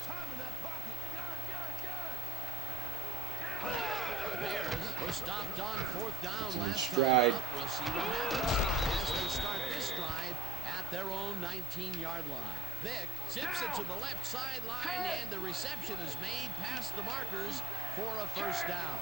Bears were stopped on fourth down in last stride. time up. We'll see what happens as they start this drive at their own 19-yard line. Vick tips it to the left sideline, and the reception is made past the markers for a first down.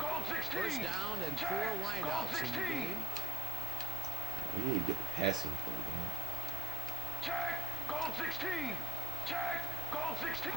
First down and 4 wideouts in the game. We need to get the passing play going. Check, goal 16. Check, goal 16.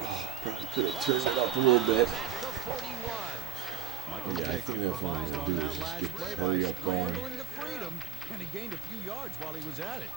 Oh, probably could have turned it up a little bit. At the 41. Yeah, I think that's what I'm gonna do is just get this hurry up going. Scrambling to freedom, and he gained a few yards while he was at it.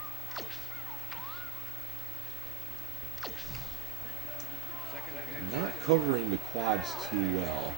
Not covering the quads too well.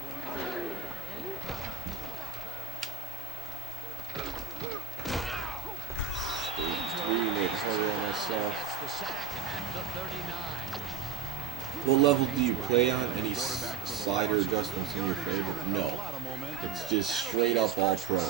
Three made hurry on us. face Gets off. the sack at the 39. What level do you play on? Any slider adjustments in your favor? No. It's just straight up all pro.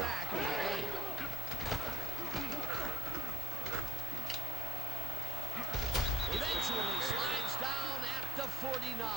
Eventually slides down at the 49.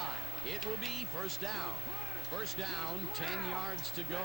It will be first down. First down, 10 yards to go.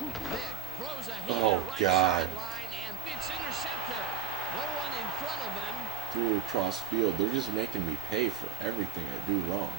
Vick throws a Oh, God. sideline, and it's intercepted. No one in front of him. Threw it across field. They're just making me pay for everything I do wrong.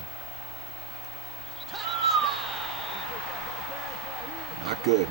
Not good.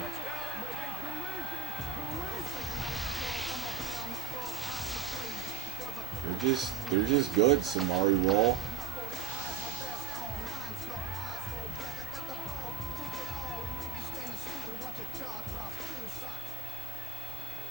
They're just good. Samari roll.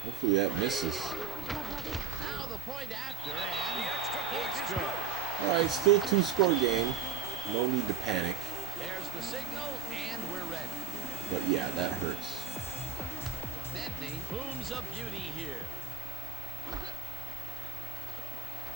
Hopefully that misses. Now the point after, and it's good. Alright, still 2-score game. No need to panic. There's the signal, and we're ready. But yeah, that hurts. Nedney booms a beauty here.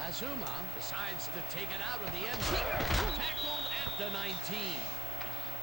Azuma decides to take it out of the end zone. Tackled at the 19.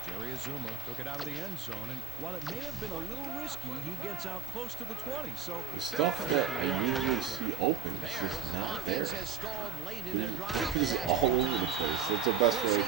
Jerry Azuma took it out of the end zone, and while it may have been a little risky, he gets out close to the 20. So The stuff that I usually see open is just not there. Offense has stalled late in their drive. It's just all over the place. That's the best way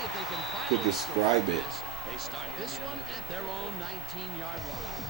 to describe it. They start this one at their own 19-yard line.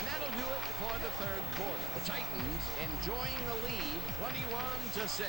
And that'll do it for the third quarter. The Titans enjoying the lead, 21-6.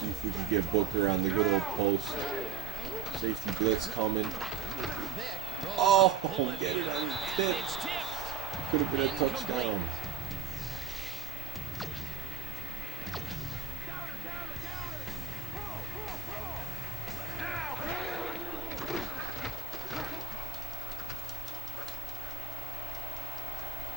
See if we can get Booker on the good old post. Safety blitz coming. Oh, get it on the tip. Could have been a touchdown.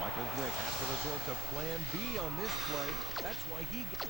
Michael Vick has to resort to plan B on this play. That's why he gets...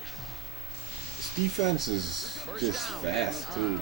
This defense is just fast, too.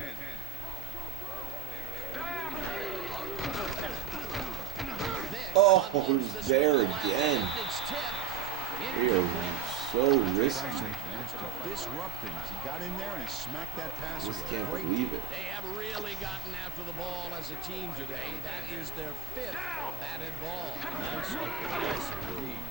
Oh, who's there again? They are so risky. Disrupt things. He got in there and he smacked that pass. Just can't believe it. They have really gotten after the ball as a team today. That is their 5th batted ball. Yes, indeed.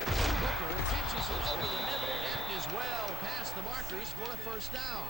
Booker pitches it over the middle and is well past the markers for a first down.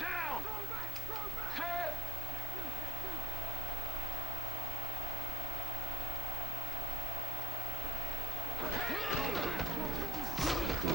Down. Set.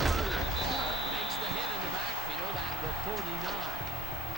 Makes the hit in the backfield at the 49.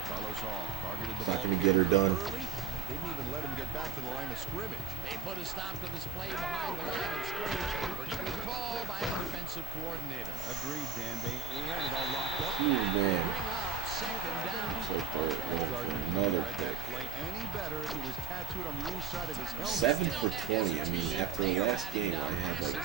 Carlos Hall targeted the It's not ball going to get her done. early. Didn't even let him get back to the line of scrimmage. They put a stop to this play behind the line of scrimmage. Pretty good call by the defensive coordinator. Agreed, Dan. They had it all locked up. Ooh, man. Bring up second down. Looks like they're going for another Had pick. that play any better if it was tattooed on the inside of his helmet. 7 for 20. I mean, after the last game, I had like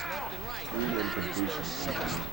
3 incompletions.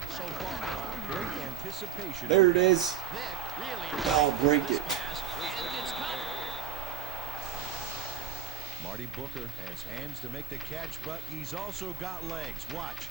So far. Great anticipation. There it is. Vick really Oh, break it. pass, and it's caught. Marty Booker has hands to make the catch, but he's also got legs. Watch.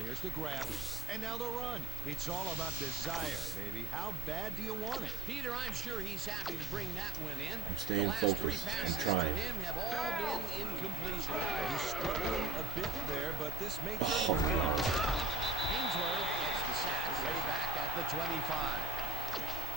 There's the grab, and now the run. It's all about desire, baby. How bad do you want it? Peter, I'm sure he's happy to bring that one in. I'm staying The last 3 focused and passes trying. to him have all been incompletion. He's struggling a bit there, but this may turn Oh, around. Ainsworth gets the sack way back at the 25.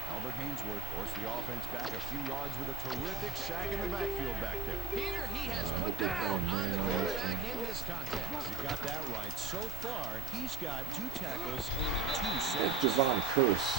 Albert Hainsworth forced the offense back a few yards with a terrific sack in the backfield back there. Peter, he has put they're down playing on the man on quarterback in this contest. You got that right. So far, he's got 2 tackles and 2 Like sacks. Javon Curse.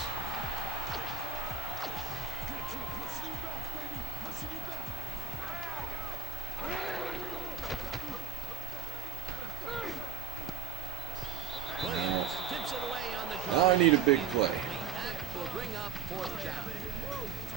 Williams tips it away on the Now I need a big play. That will bring up 4th down.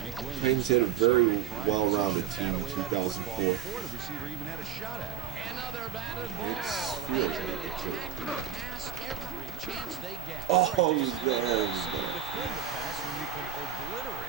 Tank Williams Titans had a very well-rounded team in 2004. Before the receiver even had a shot at it. Another batted ball. It feels like it, too. Tackling pass every chance they get. Oh, there.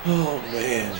Oh, man.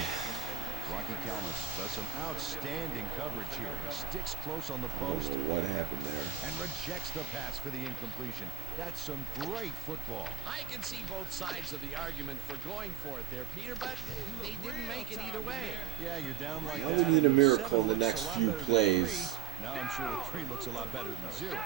Rocky Calmus does some outstanding coverage here. He sticks close on the I don't post know what happened there. and rejects the pass for the incompletion. That's some great football. I can see both sides of the argument for going for it there, Peter, but they didn't make it either way. Yeah, you're down like Now that. we need a miracle in the 7 next looks a lot few better than plays. 3. Now I'm sure a 3 looks a lot better than 0.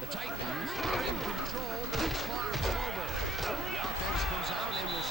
The Titans are in control, but it's far over. The offense comes out and the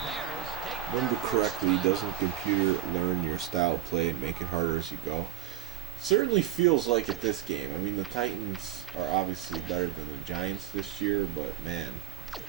Bears take Remember correctly, doesn't computer learn your style of play and make it harder as you go? Certainly feels like it this game. I mean, the Titans are obviously better than the Giants this year, but man, it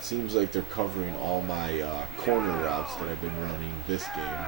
seems like they're covering all my corner routes that I've been running this game.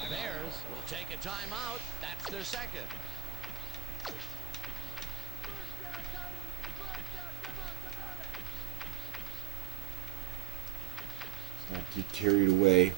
The Bears will take a timeout. That's their second. Let's not get carried away.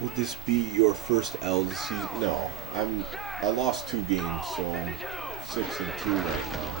Would this be your first L this season? No, I lost 2 games, so I'm 6-2 right now.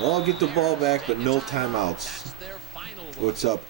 Well, I'll get the ball back, but no timeouts. That's their final one. What's up,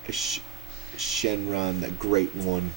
Shenron, that great one?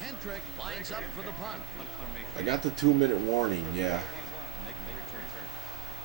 Hendrick lines up for the punt. I got the 2-minute warning, yeah.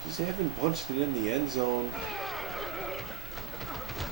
Just haven't punched it in the end zone.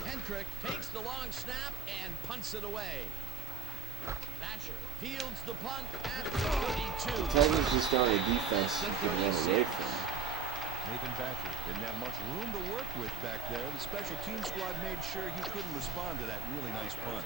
Hendrick takes the long snap and punts it away. Nasher fields the punt at the 42. Titans just aren't a defense you can run away from. Nathan Thatcher didn't have much room to work with back there. The special team squad made sure he couldn't respond to that really nice punt.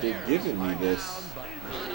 They've given me this.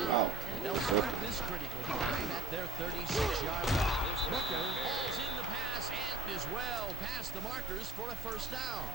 Wow. They'll start this critical time at their 36-yard line. Booker hauls in the pass and is well past the markers for a first down.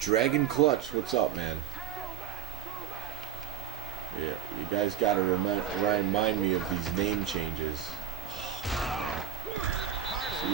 Dragon Clutch, what's up, man? Yeah, you guys gotta remind me of these name changes. Carter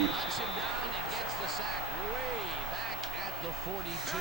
knocks him down and gets the sack way back at the 42.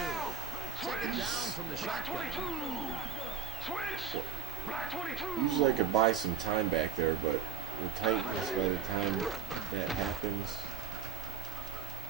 Second down from the shotgun. Usually I could buy some time back there, but the Titans, by the time that happens,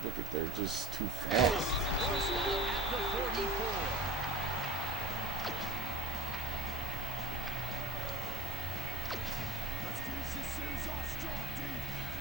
look at, they're just too fast. First down at the 44.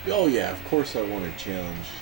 Oh yeah, of course I want a challenge.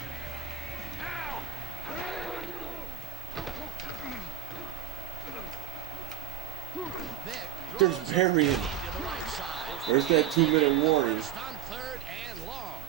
There's Varian. There's that 2-minute warning. On third and long.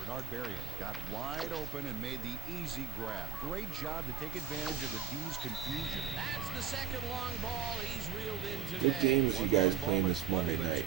Bernard Berrien got wide open and made the easy grab. Great job to take advantage of the D's confusion. That's the second long ball he's reeled in today. What games you guys playing this Monday night?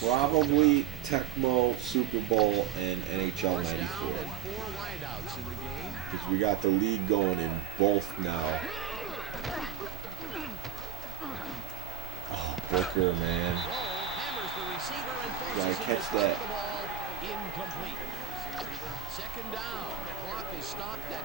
Probably Tecmo, Super Bowl, and NHL 94. Four wideouts in the game. Because we got the league going in both now. Oh, Booker, man. Hammers the receiver and forces Gotta him to catch throw that. the ball incomplete. Second down. The clock is stopped at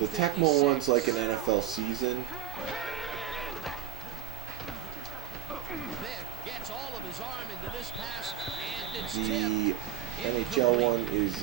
1:56. The Tecmo one's like an NFL season. Vick gets all of his arm into this pass, and it's The tipped. NHL one is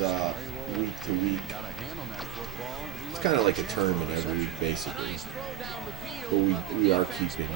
week to week. Got a hand on that football. It's kind of like a tournament every week, A basically. nice throw down the field. But we are keeping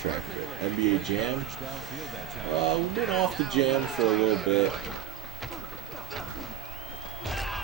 track of it. NBA Jam. We've been off the Jam for a little bit.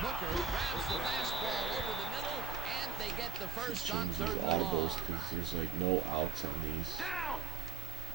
Booker grabs the fastball over the middle, and they get the first on Change these third and long. audibles because there's like no outs on these. Down.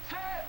Set.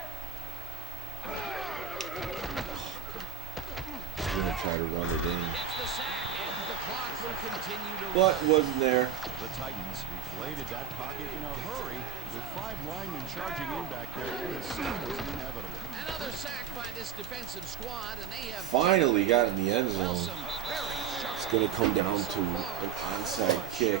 I'm gonna try to run it in, Gets the sack, and the clock will continue to but run. wasn't there. The Titans inflated that pocket in a hurry with 5 linemen charging in back there. The sack was inevitable. Another sack by this defensive squad, and they have Finally got in the end well, zone. some very sharp. It's gonna come down to an onside kick.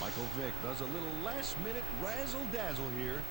Michael Vick does a little last-minute razzle-dazzle here,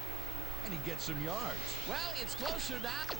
and he gets some yards. Well, it's closer now.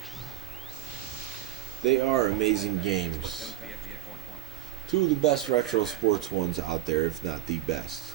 They are amazing games. Two of the best retro sports ones out there, if not the best.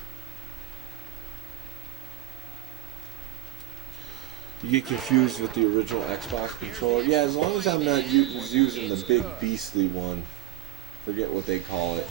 You get confused with the original Xbox controller? Yeah, as long as I'm not using the big beastly one, forget what they call it,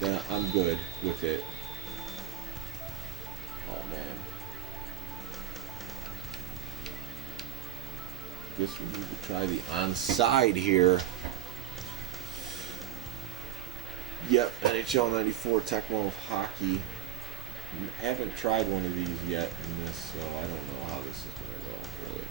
then I'm good with it. Oh man. Guess we need to try the onside here. Yep, NHL 94 Tecmo Hockey. Haven't tried one of these yet in this, so I don't know how this is going to go, really.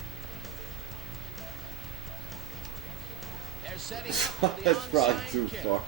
They're setting up for the That's probably onside too kick. far.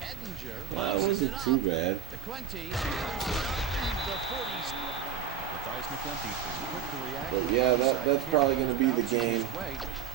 Edinger That bounces wasn't it too up. bad. The 20, the 40. Mathias McClenty is quick to react. But yeah, that's probably going to be the game.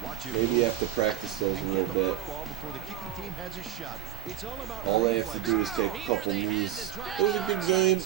Watch it Maybe move. have to practice those a And little get the bit. football before the kicking team has a shot. It's all about All they have to do is take a couple knees. It was a good game.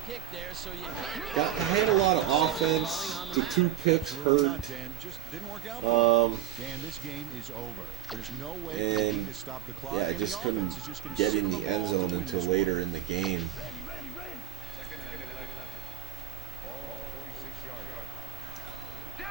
Had a lot of offense. The 2 picks hurt. Just didn't work out. And this game is over. There's no way And to stop the clock. yeah, I and just the couldn't offense is just gonna get sit in on the end ball to zone win until this later one. in the game.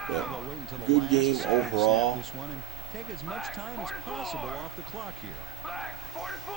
But They'll wait until the good last game second to snap overall. this one and take as much time as possible off the clock here. Back 44.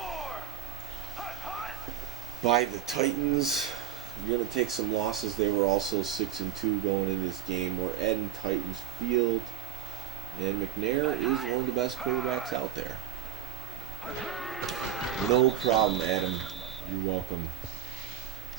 Hut, hut. By the Titans, you're going to take some losses. They were also 6-2 going in this game. We're adding Titans Field. And McNair is one of the best quarterbacks out there. No problem, Adam. You're welcome.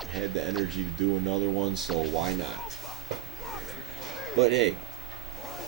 I had the energy to do another one, so why not? But hey,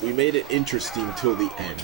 we made it interesting till the end.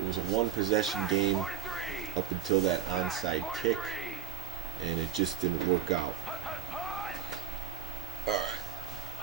It was a 1-possession game up until that onside kick, and it just didn't work out. Alright,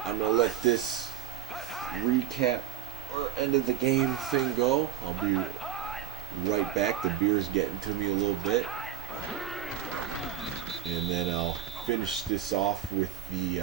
I'm going to let this recap or end of the game thing go. I'll be right back. The beer's getting to me a little bit. And then I'll finish this off with the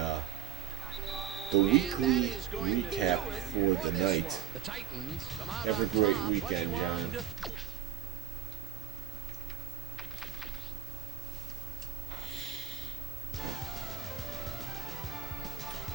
weekly recap for the night. Have a great weekend, John.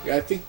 Yeah, I think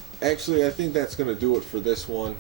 that's gonna do it for this one.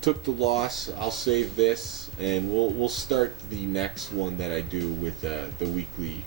Took the loss. I'll save this, and we'll start the next one that I do with the weekly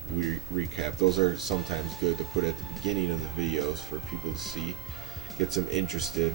recap. Those are sometimes good to put at the beginning of the videos for people to see, get them interested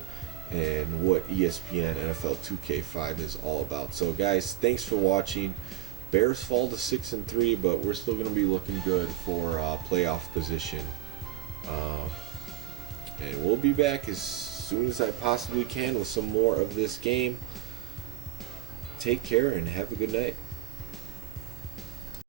in what ESPN NFL 2K5 is all about. So guys, thanks for watching. Bears fall to 6-3, but we're still going to be looking good for playoff position. And we'll be back as soon as I possibly can with some more of this game. Take care and have a good night.